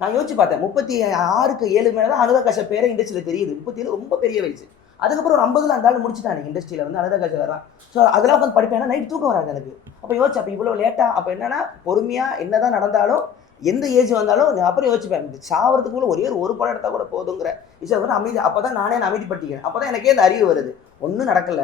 நான் யோசிச்சு பார்த்தேன், 36க்கு 7 மேலே தான் அனுராக் காஷ்யப் பேரை இண்டஸ்ட்ரியில் தெரியுது. 37 ரொம்ப பெரிய வயசு. அதுக்கப்புறம் ஒரு 50ல் அந்த ஆள் முடிச்சுட்டான் இண்டஸ்ட்ரியில் வந்து அனுராக் காஷ்யப் வரான். ஸோ அதெல்லாம் உட்காந்து படிப்பேன், நைட் தூக்கம் வராது எனக்கு. அப்போ யோசிச்சு அப்போ இவ்வளோ லேட்டாக, அப்போ என்னன்னா பொறுமையாக என்ன தான் நடந்தாலும் எந்த ஏஜ் வந்தாலும் அப்புறம் யோசிப்பேன், சாவறதுக்குள்ள ஒரு படம் எடுத்தால் கூட போதுங்கிற விஷயம் வந்து அமைதி. அப்போ தான் நானே அமைதிப்பட்டிக்கிறேன். அப்போ தான் எனக்கே இந்த அறிவு வருது, ஒன்றும் நடக்கல,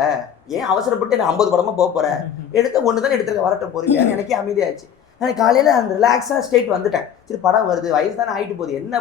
ஏன் அவசரப்பட்டு நான் 50 படமாக போக போகிறேன், எடுத்து ஒன்று தான் எடுத்துருக்க வரட்ட போறீங்க, எனக்கே அமைதியாச்சு. நான் காலையில் அந்த ரிலாக்ஸாக ஸ்டேட் வந்துட்டேன். சரி படம் வருது, வயசு தானே ஆகிட்டு போகுது, என்ன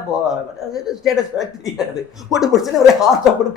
ஸ்டேட்டஸ் தெரியாது, போட்டு பிடிச்சுன்னு ஒரே ஹார்ட் போட்டு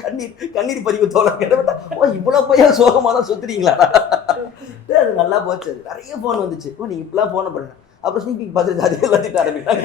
கண்ணீர் பதிவு தோலை கேட்டப்பட்டா, ஓ இவ்வளோ போய் சோகமாக தான் சுற்றுறீங்களா. அது நல்லா போச்சு. அது நிறைய ஃபோன் வந்துச்சு, ஓ நீ இப்பெல்லாம் ஃபோனை பண்ணுறேன். அப்புறம் ஸ்னீப்பிங் பார்த்துட்டு அது எல்லாத்திட்டு ஆரம்பிட்டாங்க.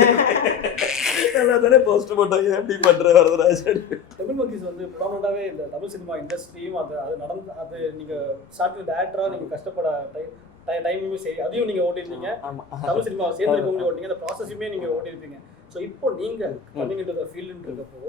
நல்லா தானே போஸ்ட் போட்டோம், எப்படி பண்ணுற வரதுராஜ். தமிழ் மங்கீஸ் வந்து ப்ராமண்டாகவே இந்த தமிழ் சினிமா இண்டஸ்ட்ரியும் அது நீங்கள் ஸ்டார்டிங் டேரக்டராக நீங்கள் கஷ்டப்பட டைமுமே சரி, அதையும் நீங்கள் ஓட்டிருந்தீங்க. தமிழ் சினிமாவை சேர்ந்து ஓட்டிங்க, அந்த ப்ராசஸையுமே நீங்கள் ஓட்டிருப்பீங்க. ஸோ இப்போ நீங்கள் கம்மிங் இன்டு த ஃபீல்டுன்றப்போ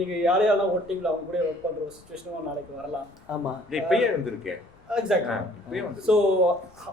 நீங்கள் யாரையாலாம் ஓட்டிங்களோ அவங்க கூட ஒர்க் பண்ணுற ஒரு சுச்சுவேஷனும் நாளைக்கு வரலாம். ஆமாம், இப்பயே இருந்திருக்கேன். எக்ஸாக்ட்லி. ஸோ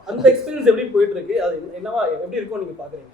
அந்த எக்ஸ்பீரியன்ஸ் எப்படி போயிட்டு இருக்கு, அது என்னவா எப்படி இருக்கும் நீங்கள் பார்க்குறீங்க?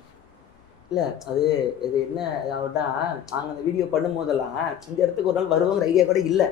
இல்லை அது இது என்ன ஆகுதா, நாங்கள் அந்த வீடியோ பண்ணும் போதெல்லாம் இந்த இடத்துக்கு ஒரு நாள் வருவாங்கிற ஐடியா கூட இல்லை.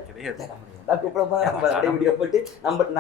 கூப்பிடப்போ நம்ம அப்படியே வீடியோ போட்டு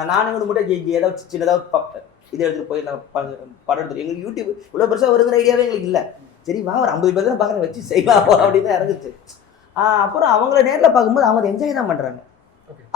நானும் ஒன்று மட்டும் ஏதாவது சின்னதாக இதை எடுத்துகிட்டு போய் படம் எடுத்துட்டு எங்களுக்கு யூடியூப் இவ்வளோ பெருசாக வருங்கிற ஐடியாவே எங்களுக்கு இல்லை. சரி வா ஒரு 50 பேர் தான் பார்க்குறேன், வச்சு செய்யலாம் அப்படின்னு தான் இறங்குச்சு. அப்புறம் அவங்கள நேரில் பார்க்கும்போது அவங்க என்ஜாய் தான் பண்ணுறாங்க.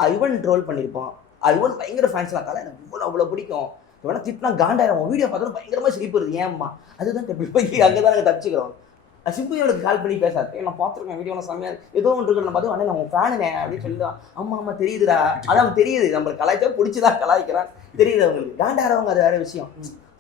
ஐவன் ட்ரோல் பண்ணியிருப்போம், ஐவன் பயங்கர ஃபேன்ஸ்லாம் கால எனக்கு அவ்வளோ பிடிக்கும், இவனா திட்டினா காண்டாயிரம், வீடியோ பார்த்தாலும் பயங்கரமாக சிரிப்பு வருது, ஏம்மா அதுதான் போய் அங்கே தான் நாங்கள் தப்பிச்சுக்கிறோம். சிம்பு எனக்கு கால் பண்ணி பேசாது, நான் பார்த்துருக்கேன் வீடியோலாம் செம்மையாக ஏதோ ஒன்று இருக்கு, நான் பார்த்து அண்ணே நான் ஃபேனுனே அப்படின்னு சொல்லிடுவான். ஆமாம் ஆமாம் தெரியுதுடா, அதான் தெரியுது நம்மளுக்கு கலாய்ச்சா பிடிச்சிதான் கலாய்க்கிறான், தெரியுது அவங்களுக்கு. காண்டாயிரவங்க அது வேறு விஷயம்.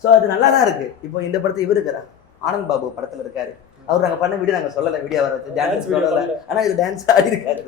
ஸோ அது நல்லா தான் இருக்குது. இப்போ இந்த படத்தை இவர் இருக்கிறார், ஆனந்த் பாபு படத்தில் இருக்காரு, அவர் நாங்கள் பண்ண வீடியோ நாங்கள் சொல்லலை, வீடியோ வர வச்சு டான்ஸ் சொல்லலை, ஆனால் இது டான்ஸ் ஆடி இருக்காரு.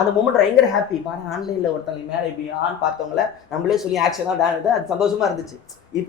அந்த மூமெண்ட் பயங்கர ஹாப்பி. பாருங்க ஆன்லைனில் ஒருத்தவங்க மேலே இப்படி பார்த்தவங்கள நம்மளே சொல்லி ஆக்ஷனாக டான்ஸ், அது சந்தோஷமா இருந்துச்சு.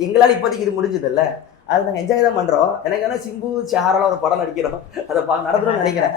எங்களால் இப்போதைக்கு இது முடிஞ்சது இல்லை, அது நாங்கள் என்ஜாய் தான் பண்ணுறோம். எனக்கு ஆனால் சிம்பு ஷாரெல்லாம் ஒரு படம் நடிக்கிறோம், அதை நடத்துகிறோம்னு நினைக்கிறேன்.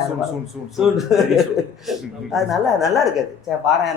அது நல்லா இருக்காது. சரி பாரு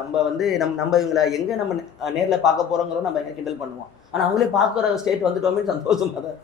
நம்ம வந்து நம்ம இவங்களை எங்கே நம்ம நேரில் பார்க்க போகிறோங்கிறோம், நம்ம எங்கே கிண்டல் பண்ணுவோம், ஆனால் அவங்களே பார்க்குற ஸ்டேட் வந்துட்டோமே சந்தோஷமாக தான்.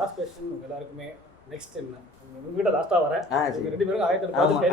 லாஸ்ட் क्वेश्चन உங்க எல்லாருக்குமே நெக்ஸ்ட் என்ன, உங்ககிட்ட லாஸ்டா வரேன். ரெண்டு பேரும்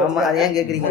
ஆமா அது ஏன் கேக்குறீங்க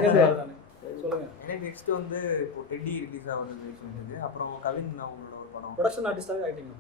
சொல்லுங்க. எனக்கு நெக்ஸ்ட் வந்து இப்போ டெட்டி ரிலீஸ் ஆகுது சொல்லுது, அப்புறம் கவின் அவங்களோட ஒரு படம் ப்ரொடக்ஷன் ஆர்டிஸ்டாக ஆயிட்டீங்க.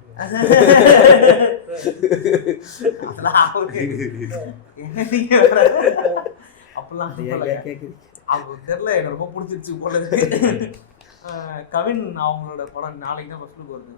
அதெல்லாம் என்ன நீங்க அப்பெல்லாம் அவங்க தெரியல, எனக்கு ரொம்ப பிடிச்சிருச்சு போல இருக்கு. கவின் அவங்களோட படம் நாளைக்கு தான் ஃபர்ஸ்ட் லுக் வருது.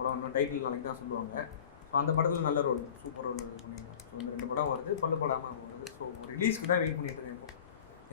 படம் இன்னும் டைட்டில் நாளைக்கு தான் சொல்லுவாங்க. ஸோ அந்த படத்தில் நல்ல ரோல், சூப்பர் ரோல் பண்ணியிருக்கேன். ஸோ இந்த 2 படம் வருது, பல்லு படாமல் வருது. ஸோ ரிலீஸ்க்கு தான் வெயிட் பண்ணிட்டு இருக்கேன்.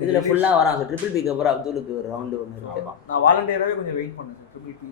இதில் ஃபுல்லாக வராங்க. ட்ரிபிள் பிக்கு அப்புறம் அப்துலுக்கு ஒரு ரவுண்டு ஒன்று இருக்கு. நான் வாலண்டியராகவே கொஞ்சம் வெயிட் பண்ணேன் சார். ட்ரிபிள் பி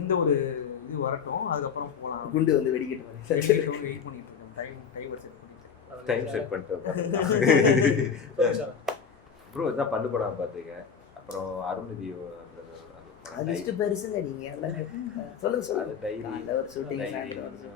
இந்த ஒரு இது வரட்டும், அதுக்கப்புறம் போகலாம். குண்டு வந்து வெடிக்கிட்டு வெயிட் பண்ணிட்டு இருக்கேன். டைமர் செட் பண்ணிட்டு டைம் செட் பண்ணிட்டு ப்ரோ இதான் பல்லு படம் பார்த்தீங்க. அப்புறம் அருண்நிதி லிஸ்ட் பெருசுங்க. நீங்கள் சொல்லுங்க டைரி ஒரு ஷூட்டிங்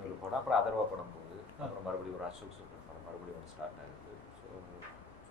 ஒரு படம், அப்புறம் அதர்வா படம் போகுது, அப்புறம் மறுபடியும் ஒரு அசோக் சூப்பர் படம் மறுபடியும் ஒரு ஸ்டார்ட் ஆகுது.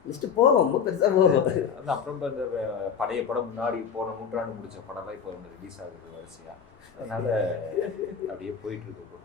லிஸ்ட் போகும், ரொம்ப பெருசாக போகும். அது அப்புறம் இந்த பழைய படம் முன்னாடி போன நூற்றாண்டு முடிச்ச படம்லாம் இப்போ வந்து ரிலீஸ் ஆகுது வரிசையாக, அதனால அப்படியே போயிட்டு இருக்கு.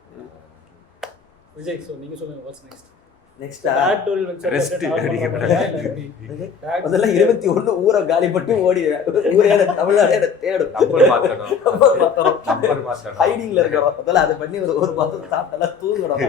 விஜய் ஸோ நீங்கள் சொல்லுங்கள், வாட்ஸ் நெக்ஸ்ட்? அதெல்லாம் 21 ஊரை காலிப்பட்டு ஓடி ஊரே தமிழ்நாடு தேடும். ஹைடிங்ல இருக்கணும். அதெல்லாம் அதை பண்ணி ஒரு மாதம் சாப்பிட்டெல்லாம் தூங்கணும்.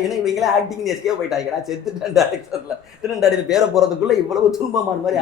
ஏன்னா இவங்களே ஆக்டிங் எஸ்கே போயிட்டாங்க. நான் செத்துட்டேன் டைரக்டர்ல திருநண்டாடி பேரை போறதுக்குள்ள இவ்வளவு துன்பமான மாதிரி.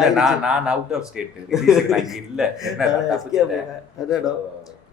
நான் அவுட் ஆஃப் ஸ்டேட் இல்ல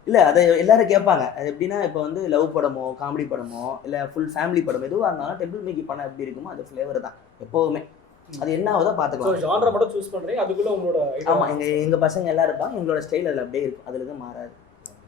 இல்லை அதை எல்லாரும் கேட்பாங்க. அது எப்படின்னா இப்போ வந்து லவ் படமோ காமெடி படமோ இல்லை ஃபுல் ஃபேமிலி படமோ எதுவாக இருந்தாலும் டெம்பிள் மேக்கி படம் எப்படி இருக்குமோ அது ஃப்ளேவர் தான் எப்போவுமே. அது என்ன ஆகுதோ பார்த்துக்கலாம். ஜான்ரா மட்டும் சூஸ் பண்ணுறீங்க, அதுக்குள்ள உங்களோட ஆமாம் எங்கள் பசங்க எல்லாம் இருப்பாங்க. எங்களோட ஸ்டைல் அதில் அப்படியே இருக்கும், அதில் தான் மாறாது.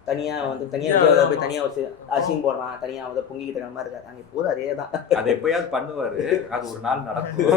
தனியாக வந்து தனியாக போய் தனியாக வச்சு அசிங் போடுறான், தனியாக வந்து பொங்கிக்கிட்டு இருக்கிற மாதிரி இருக்காது. அங்கே போதும் அதே தான். அது எப்பயாவது பண்ணுவாரு, அது ஒரு நாள் நடக்கும்.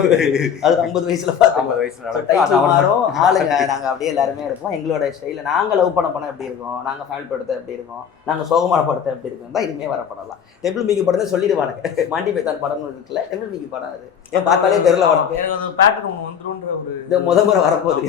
அது 50 வயசுல 50 வயசுல மாறும் ஆளுங்க. நாங்கள் அப்படியே எல்லாருமே இருப்போம் எங்களோட ஸ்டைலில். நாங்கள் லவ் படம் எப்படி இருக்கும், நாங்கள் ஃபேமிலி படத்தை எப்படி இருக்கும், நாங்கள் சோகமான படத்தை எப்படி இருக்கும் தான் இனிமேல் வர படம்லாம். டெம்பிள் மீக்கி படத்தை சொல்லிடுவானுங்க. மாண்டி பேத்தான் படம்னு இருக்குல்ல, டெம்பிள் மீக்கி படம் அது ஏன் பார்த்தாலே தெரியல வரும். பேட்டர்ன் வந்துருன்ற ஒரு இதை முதல் வரப்போகுது.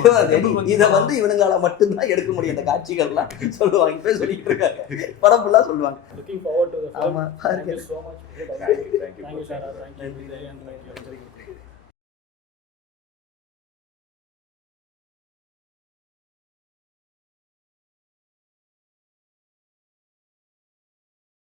இதை வந்து இவனுங்கால மட்டும்தான் எடுக்க முடியும் இந்த காட்சிகள்லாம் சொல்லுவாங்க. இப்போ சொல்லிட்டு இருக்காங்க, படம் ஃபுல்லா சொல்லுவாங்க. Looking forward to the film. ஆமா, Thank you so much. Thank you. Thank you, Shara. Thank you, Vijay, and thank you.